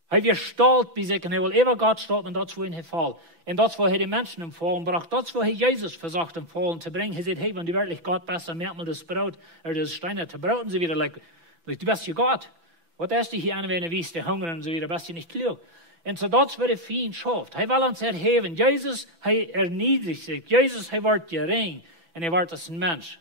Er wird stolz bei sich und er will immer Gott stoppen, und das wo ihn fall. Und das wo er die Menschen im Fallen bracht, das wo er Jesus versucht im Fallen zu bringen. Er sagt, hey, wenn du wirklich Gott bist, dann merkt man das Brot, das Steine zu brauten, sie wieder, du bist ja Gott. Was ist die hier an, wenn du wiest, der Hunger und so wieder, bist du nicht klug. Und so das wird der Feind schafft. Er will uns erheben. Jesus, er erniedrigt sich. Jesus, er wird gering, und er wird als ein Mensch.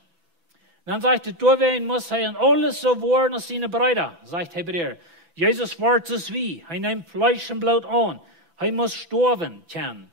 Dann sagt er, deswegen muss er in alles so werden als seine Brüder, sagt Hebräer. Jesus wird es wie. Er nimmt Fleisch und Blut an. Er muss sterben können.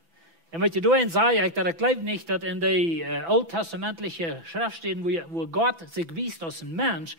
Und mit dem sage ich, dass ich glaube nicht, dass in der alttestamentlichen Schrift steht, wo Gott sich wies als ein Mensch,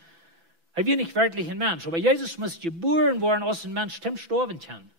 er wird nicht wirklich ein Mensch. Aber Jesus muss geboren werden als ein Mensch, dem sterben können.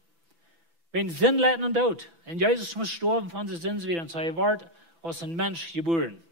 Wenn Sinn leiden und Tod. Und Jesus muss sterben von den Sinnen wieder. Und so er wird als ein Mensch geboren.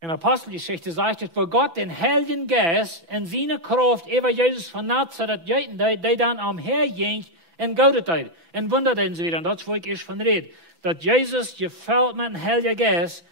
In der Apostelgeschichte sagt es, wo Gott den Heiligen Geist in seine Kraft über Jesus von Nazareth gegeben hat, der dann umherging und gaudet hat. Und wundert ihn wieder. Und das, wo ich erst von rede. Dass Jesus gefällt mit dem Heiligen Geist,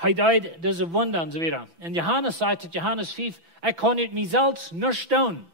er hat diese Wunder und so wieder. Und Johannes sagt, Johannes 5, er kann nicht mich selbst nur staunen.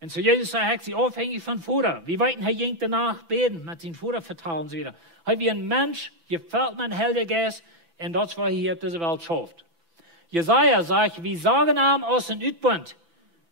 Und so Jesus sagt, er ist aufhängig von Futter. Wie weit er ging danach beten, mit seinem Futter vertrauen und so wieder. Er wie ein Mensch, gefällt mit dem Heiligen Geist, und das, was er hier auf dieser Welt schafft. Jesaja sagt, wie sagen am aus dem Utbund,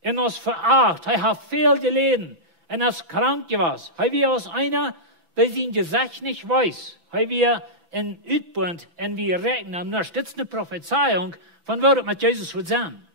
in uns veracht, er hat viel geleden, und er ist krank gewesen. Er wie aus einer, der sein Gesicht nicht weiß. Er wie in uitpunt en we rekenen hem niks. Dit is een prophezeiung van wat het met Jezus wordt zijn.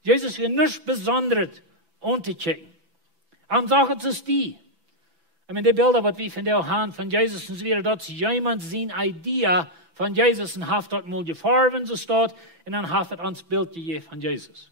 Jezus wil niks bijzonders om te checken. En zag het is die. En met de beelden wat we vandaag van Jezus en zo weer, dat is iemand zijn idee van Jezus en heeft dat mal gevormen, zo staat, en dan heeft het ons beeld gegeven van Jezus.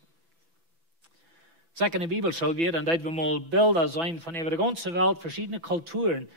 Zeg in de Bibel zo weer, dan dat we mal beelden zijn van over de ganze wereld, verschillende culturen,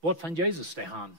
wat van Jezus te gaan.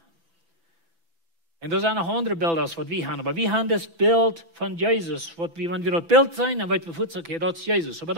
En er zijn nog andere beelden wat we hebben, maar we hebben das beeld van Jezus, wat we, wanneer we dat beeld zijn, dan weten we voet, oké, dat is Jezus. Maar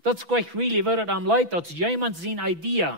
dat is echt really wat het aan leidt, dat is iemand zijn idee.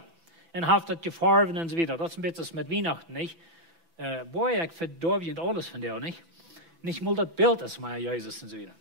En heeft dat gevormen en zo weer. Dat is een beetje als met Weihnachten, niet? Ik verdorf alles van jou, niet? Niet mal dat beeld is maar Jezus en zo weer.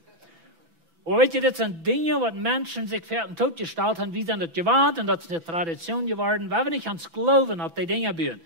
Maar weet je, dit zijn dingen wat mensen zich verder totgesteld hebben. Wie zijn dat gewaard en dat is de traditie geworden. We hebben niet aan het geloven op die dingen buren.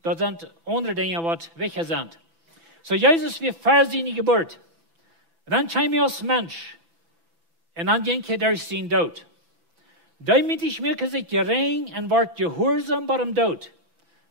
Dat zijn andere dingen wat weggezend. Zo Jezus weer vers in die geboorte. En dan kwam je als mens. En dan denk je, daar is zijn dood. Daarmee is merken zich je rein en wordt gehoorzaam bij hem dood.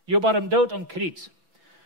Je bij hem dood om kruis.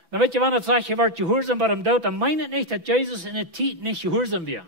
Dan weet je wat het zegt, je wordt gehoorzaam bij hem dood. Dan meint het niet dat Jezus in de tijd niet gehoorzaam weer.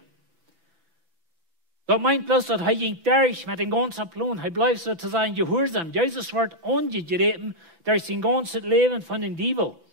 Dat meint bloß dat hij ging durch met een ganzen plan. Hij blijft sozusagen gehoorzaam. Jezus wordt ongegrepen durch zijn ganzes leven van de duivel.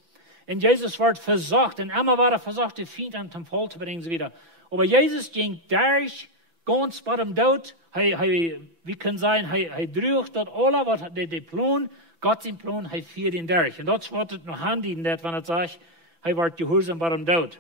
En Jezus wordt verzocht. En immer war verzocht, de vriend aan ten val te brengen. Wieder. Aber Jezus ging durch, ganz bei dem dood. We kunnen zeggen, hij droeg dat alle wat de plan, Gott zijn plan, hij viert in durch. En dat is wat het nog handig is, wanneer het zegt, hij wordt gehoorzaam bij hem dood.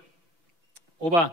Aber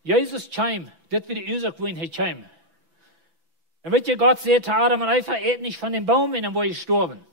Jezus kwam, dit wird die Ursache, wohin hij kwam. En weet je, Gott zei zu Adam en Eva, eet niet van den Baum, en dan word je sterven.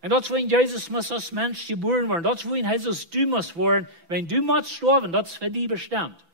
En dat is wohin Jezus moest als mens geboren worden. Dat is wohin hij zoals du moest worden. Wenn du moest sterven, dat is voor die bestemd.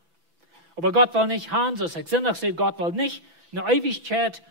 Aber Gott will nicht haben, so ich sinnig sagt, Gott will nicht eine Ewigkeit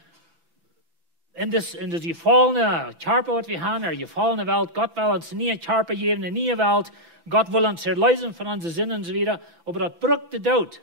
in das gefallene Körper, was wir haben, die gefallene Welt. Gott will uns nie ein Körper geben, eine neue Welt. Gott will uns erlösen von unseren Sinnen und so wieder. Aber das braucht der Tod.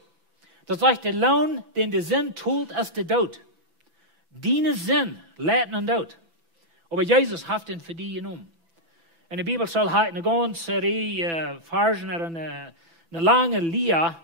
Das sagt, der Lohn, den der Sinn tut, ist der Tod. Deine Sinn leidt an Tod. Aber Jesus hat ihn für die genommen. In der Bibel soll halt eine ganze Reihe Versen, eine lange Linie,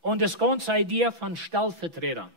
und das ganze Idee von Stellvertreter.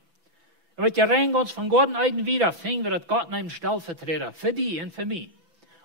Und wenn ihr reingeht von Gott einen wieder, finden wir, dass Gott einen Stellvertreter für die und für mich.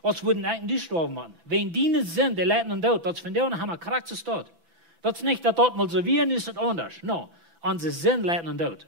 Als würden eigentlich die sterben machen. Wenn die nicht sind, die leiden und dort, das von denen haben wir Charakter dort. Das ist nicht, dass dort mal so wie ist es anders. No, unsere Sinn leiden und dort.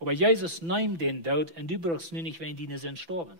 Aber Jesus nimmt den Tod und du brauchst nur nicht, wenn die nicht sind, sterben.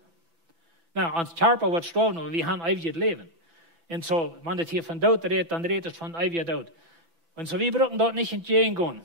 Na, uns Körper wird sterben, aber wir haben ewiges Leben. Und so, wenn das hier von Tod redet, dann redet es von ewiger Tod. Und so, wir brauchen dort nicht entgegengehen.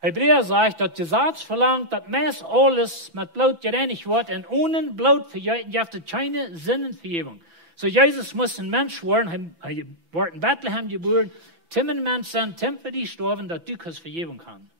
Hebräer sagt, dass Gesetz verlangt, dass meist alles mit Blut gereinigt wird und ohne Blut gibt es keine Sinnenvergebung. So, Jesus muss ein Mensch werden, er wird in Bethlehem geboren, Tim ein Mensch sein, Tim für dich sterben, dass du keine Vergebung kannst.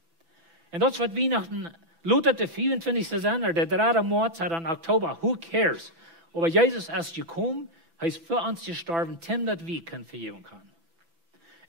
Und das wird Weihnachten, Luther, der 24. Sender, der 3. März, im Oktober, who cares? Aber Jesus ist gekommen, er ist für uns gestorben, Tim, dass wir keine Vergebung haben.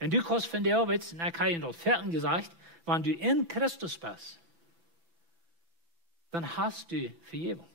Und du kannst von der Arbeit, und ich habe ihn dort fertig gesagt, wenn du in Christus bist, dann hast du Vergebung.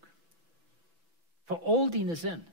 Für all deine Sinn.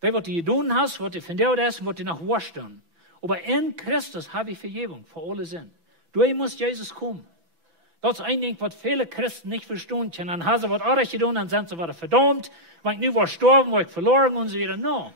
Weil was du getan hast, was du von der Arbeit ist, was du noch waschen. Aber in Christus habe ich Vergebung für alle Sinn. Du musst Jesus kommen. Das ist ein Ding, was viele Christen nicht verstehen können. Dann haben sie was anderes getan, dann sind sie wieder verdammt, weil ich nicht war gestorben, war ich verloren und so wieder. No.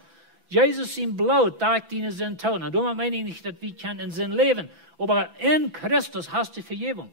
Jesus im Blut, da ich deine Sinn tun. Und darum meine ich nicht, dass wir in Sinn leben. Aber in Christus hast du Vergebung.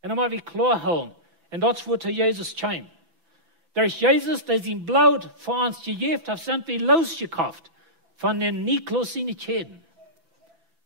Und dann mal wie klar halten. Und das wurde Jesus kam. Durch Jesus, der sein Blut für uns gegeben hat, sind wir losgekauft von den Niklosinigkeiten.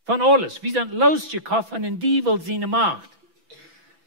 Von alles. Wir sind losgekauft von den Teufel, seine Macht.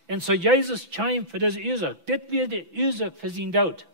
Und so Jesus kam für diese Ursache. Das wird die Ursache für sein Tod.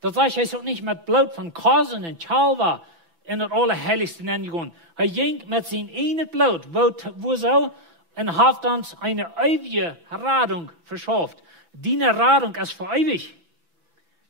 Das heißt, er ist auch nicht mit Blut von Kasen und Calva in das Allerheiligste hineingegangen. Er ging mit seinem eigenen Blut, wo so, und hat uns eine ewige Radung verschafft. Diese Radung ist für ewig.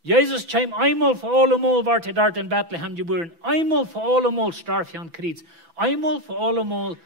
Jesus kam einmal für alle Mal, war er dort in Bethlehem geboren. Einmal für alle Mal starb er an Kreuz. Einmal für alle Mal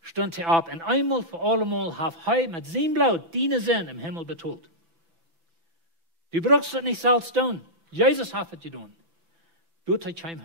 stand er ab. Und einmal für alle Mal hat er mit seinem Blut deine Sinn im Himmel betont. Du brauchst das nicht selbst tun. Jesus hat es getan. Du hast es heim.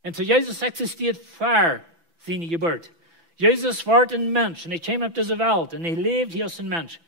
En so Jesus existiert vor seine Geburt. Jesus wordt een mens en hij kwam op deze wereld en hij leefde als een mens.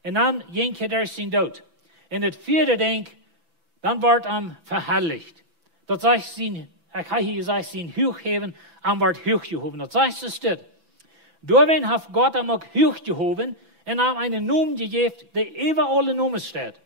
En dan ging hij daar zijn dood. En het vierde denk, dan wordt hem verherrlicht. Dat zegt zijn, ik heb hier gezegd, zijn hooggeven en wordt hooggehoven. Dat zegt ze stil. Doorheen heeft God hem ook hooggehoven en hem een naam gegeven die over alle namen staat.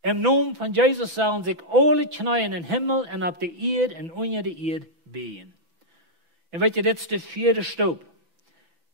Im naam van Jezus zullen zich alle knieën in hemel en op de eerd en onder de eerd been. En weet je, dit is de vierde stap.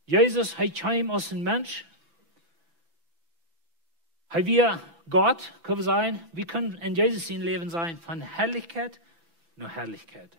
Jezus, hij kwam als een mens. Hij weer God, kunnen we zijn. We kunnen in Jezus zijn leven zijn van herrlijkheid naar herrlijkheid.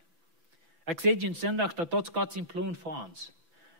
Ik zei je zondag dat dat God zijn plan voor ons.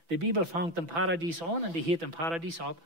De Bibel vangt een paradies aan en die heet een paradies op.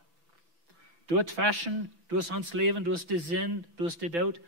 Door het fashion, door ons leven, door de zin, door de dood.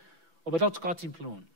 Maar dat is God zijn plan.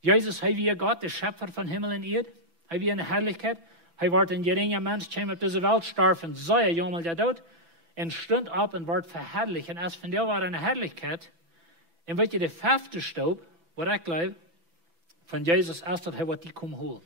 Jezus, hij weer God, de schepper van hemel en eerd. Hij weer in de herrlijkheid. Hij wordt een geringe mens, kwam op deze wereld, starven, zei jongen ja dood. En stond op en wordt verherrlijkt. En als van jou waren een herrlijkheid. En weet je, de vijfde stap, wat ik geloof, van Jezus is dat hij wat die komt holen.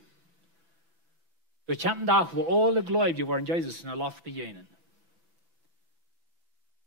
Er komt een dag waar alle gelovigen worden Jezus in de lof begenen.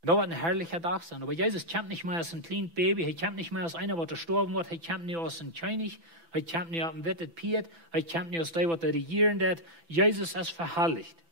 En dat wordt een herrlijke dag zijn. Aber Jezus komt niet meer als een klein baby. Hij komt niet meer als einer, wat gestorben wordt. Hij komt niet als een König. Hij komt niet op een witte Piet. Hij komt niet als der, wat regieren deed. Jezus is verherrlicht.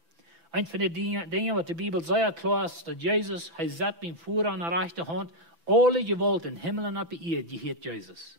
Een van de dingen wat de Bibel zegt, klar is, dat Jezus, hij zat beim Voer aan de rechterhand. Alle gewalt in Himmel en op de eerd, die heet Jezus.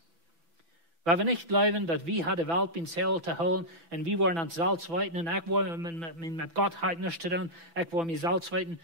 Weil wir nicht glauben, dass wir hadden Welt bin Zell te holen en wie worden aan het zelfswijten en ik word met Godheid nichts te doen, ik word met zelfswijten.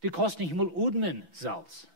Du kost nicht mal udmen zelfs.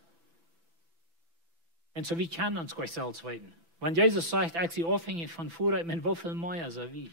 En so wie kann uns gleich zelfswijten? Wenn Jesus sagt, ich sie afhängig von vooruit, men woveel meer so wie.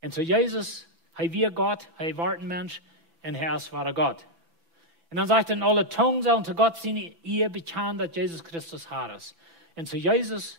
En so Jesus, hij weer God, hij wordt een mens en hij is ware God. En dan zegt er, alle tongen zullen te God zijn eer bekennen, dat Jesus Christus Herr is. En so Jezus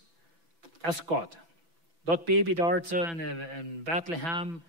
is God. Dat baby daar in Bethlehem,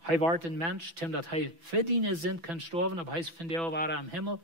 hij wordt een mens, omdat hij verdienen zin kan sterven, maar hij is van jou waar am Himmel.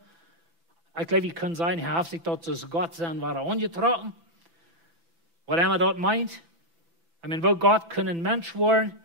Ik geloof, je kan zijn, hij heeft zich dat als God zijn waar aangetrokken. Wat immer dat meint. I mean, wil God kunnen mens worden.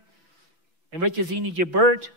En weet je, zijn gebeurt,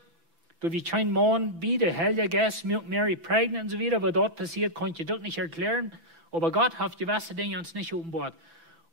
door wie geen man bij de Heilige Geist, Mary pregnant en so weiter, wat dort passiert, kon je dat niet erklären. Aber Gott hat gewisse Dinge uns nicht offenbart.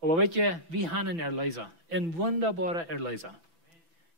Aber weet je, wir haben einen Erleesa. Ein wunderbarer Erleesa.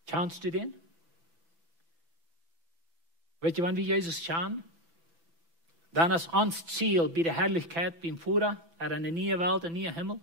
Kennst du den? Weet je, wenn wir Jesus kennen, dann ist uns Ziel bei der Herrlichkeit beim Vater, eine neue Welt, ein neuer Himmel.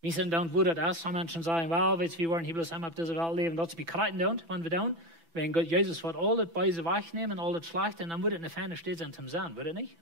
Wir sind dann, wo das ist, haben Menschen sagen, well, wir wollen hier bloß einmal auf dieser Welt leben. Das begreifen wir, wenn wir tun. Wenn Gott, Jesus wird alles bei sich wegnehmen, alles schlecht, und dann wird es eine feine Stelle sein, wird es nicht?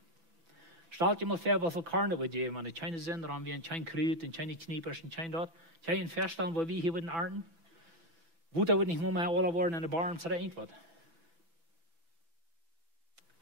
Stell dir mal vor, wie viel Karne wir geben, wenn es keine Sinn haben, wir kein Krüt, und keine Kniepers, und kein dort. Kann ich Ihnen vorstellen, wo wir hier würden arten? Wo da wird nicht mehr alle worden in der Bar und so wird.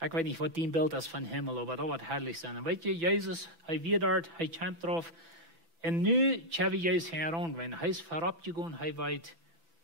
Ich weiß nicht, was dein Bild ist von Himmel, aber das wird herrlich sein. Und weißt du, Jesus, er wird dort, er kämpft drauf. Und nun schauen wir Jesus heran, wenn er ist vorabgegangen, er weiß,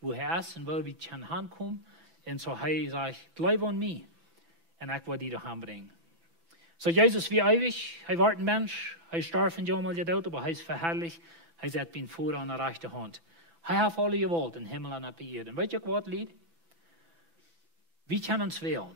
wo er ist und wo wir hinkommen. Und so er sagt, bleib an mich, und ich will dich daheim bringen. So Jesus wie ewig, er war ein Mensch, er starb von Jamal gedacht, aber er ist verherrlicht, er sitzt beim Vater an der rechten Hand. Er hat alle gewollt, in Himmel und auf der Erde. Und weißt du, was Lied? Wir können uns wählen.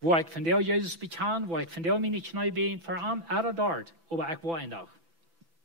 Wo ich von der Jesus bekannt, wo ich von der meine Knie bin, für ihn, dort, aber ich war ein Tag.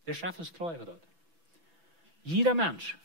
Der Chef ist treu dort. Jeder Mensch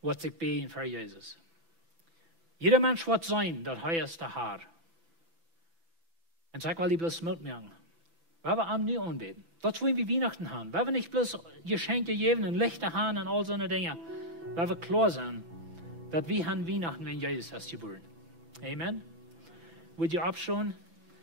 wird sich beten für Jesus. Jeder Mensch wird sein, dass er ist der Herr. Und sag mal, ich bloß mitmachen. Weil wir am nie anbeten. Das wollen wir Weihnachten haben. Weil wir nicht bloß Geschenke geben und Lichter haben und all so eine Dinge. Weil wir klar sind, dass wir haben Weihnachten, wenn Jesus ist geboren. Amen. Wollt ihr abschauen?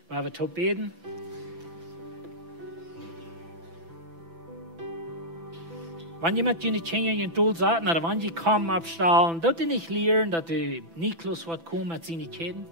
Weil wir tot beten. Wenn jemand die Kinder in den Tod sagt, oder wenn die kommen abstellen, dass die nicht lernen, dass die nicht bloß was kommen mit seinen Kindern.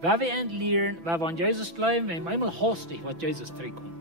Weil wir lernen, weil wir an Jesus bleiben, wenn wir einmal hastig, was Jesus zurückkommt.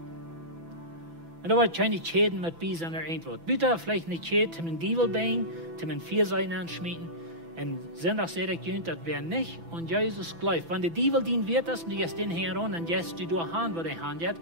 Und da wird keine Schäden mit bei seiner Antwort. Bitte vielleicht nicht Schäden, zum Diebel bringen, zum Vierseiten anschmieden. Und Sonntag sehe ich, dass wer nicht an Jesus glaubt, wenn der Diebel den wird, und die ist den heran, und jetzt die durch Hand, wo der Hand hat,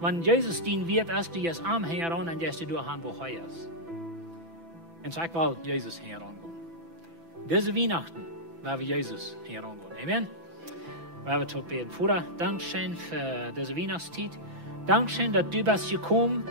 wenn Jesus dien wird, als du jetzt am heran und dass du durch wo er ist. Und sag mal, Jesus herangehen. Diese Weihnachten werden wir Jesus herangehen. Amen. Werden wir tot beten. Vater, Dankeschön für diese Weihnachtszeit. Dankeschön, dass du bist gekommen.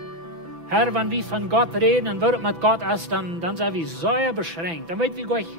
Herr, wenn wir von Gott reden und wird mit Gott ist, dann sind wir sehr beschränkt. Dann weten wir gar nicht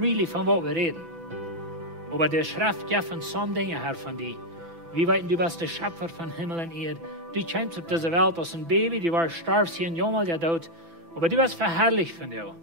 really von was wir reden. Aber der Schrift gibt uns so Dinge, Herr, von dir. Wir weten, du bist der Schöpfer von Himmel und Erde. Du kommst auf diese Welt als ein Baby, du warst starfst hier in Jommel, ja dort. Aber du bist verherrlicht von dir.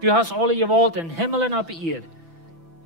Du hast alle gewollt in Himmel und auf Erde.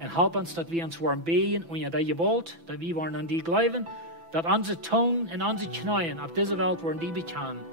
Und help uns, dass wir uns warm beten und ja, dass ihr wollt, dass wir wollen an die glauben, dass unsere Tungen und unsere Knien auf dieser Welt wollen die bekennen.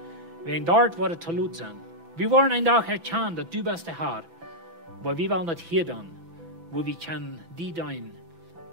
Wir dort wollen zu laut sein. Wir wollen einen Tag erkennen, dass du bist der Herr. Aber wir wollen das hier dann, wo wir können die dein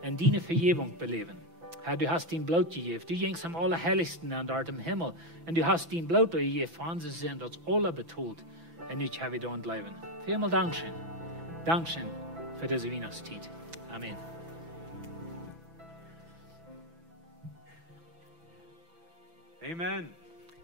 und deine Vergebung beleben. Herr, du hast den Blut gegeben. Du gingst am Allerheiligsten an dort im Himmel. Und du hast den Blut gegeben für unsere Sinn, das alle betont. Und nicht haben wir da bleiben. Vielmal Dankeschön. Dankeschön für diese Weihnachtszeit. Amen. Amen.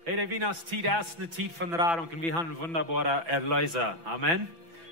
Hey, der Weihnachtszeit ist eine Zeit von Radunk und wir haben einen wunderbaren Erleesa. Amen.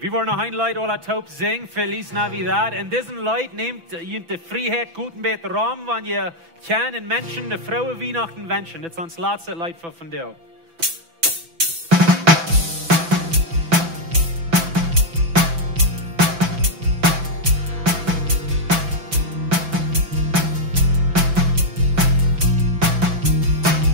Wir wollen noch ein Leid aller Taub singen, Feliz Navidad. Und diesen Leid nehmt ihr die Freiheit, guten Beten Raum, wenn ihr keinen Menschen eine frohe Weihnachten wünschen. Das ist uns letzte Leid von dir.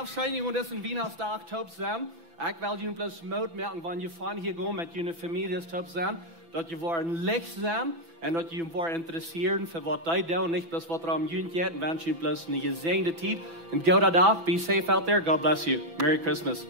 Waarschijnlijk want dit is een Weihnachtsdag top zijn. Ik wil jullie plus moed merken wanneer je van hier gaat met jullie familie top zijn. Dat je voor een licht zijn. En dat je je voor interesseren voor wat zij doen. Niet plus wat er om jullie gaat. En wens je plus een gezegende tijd. En go dat af. Be safe out there. God bless you. Merry Christmas.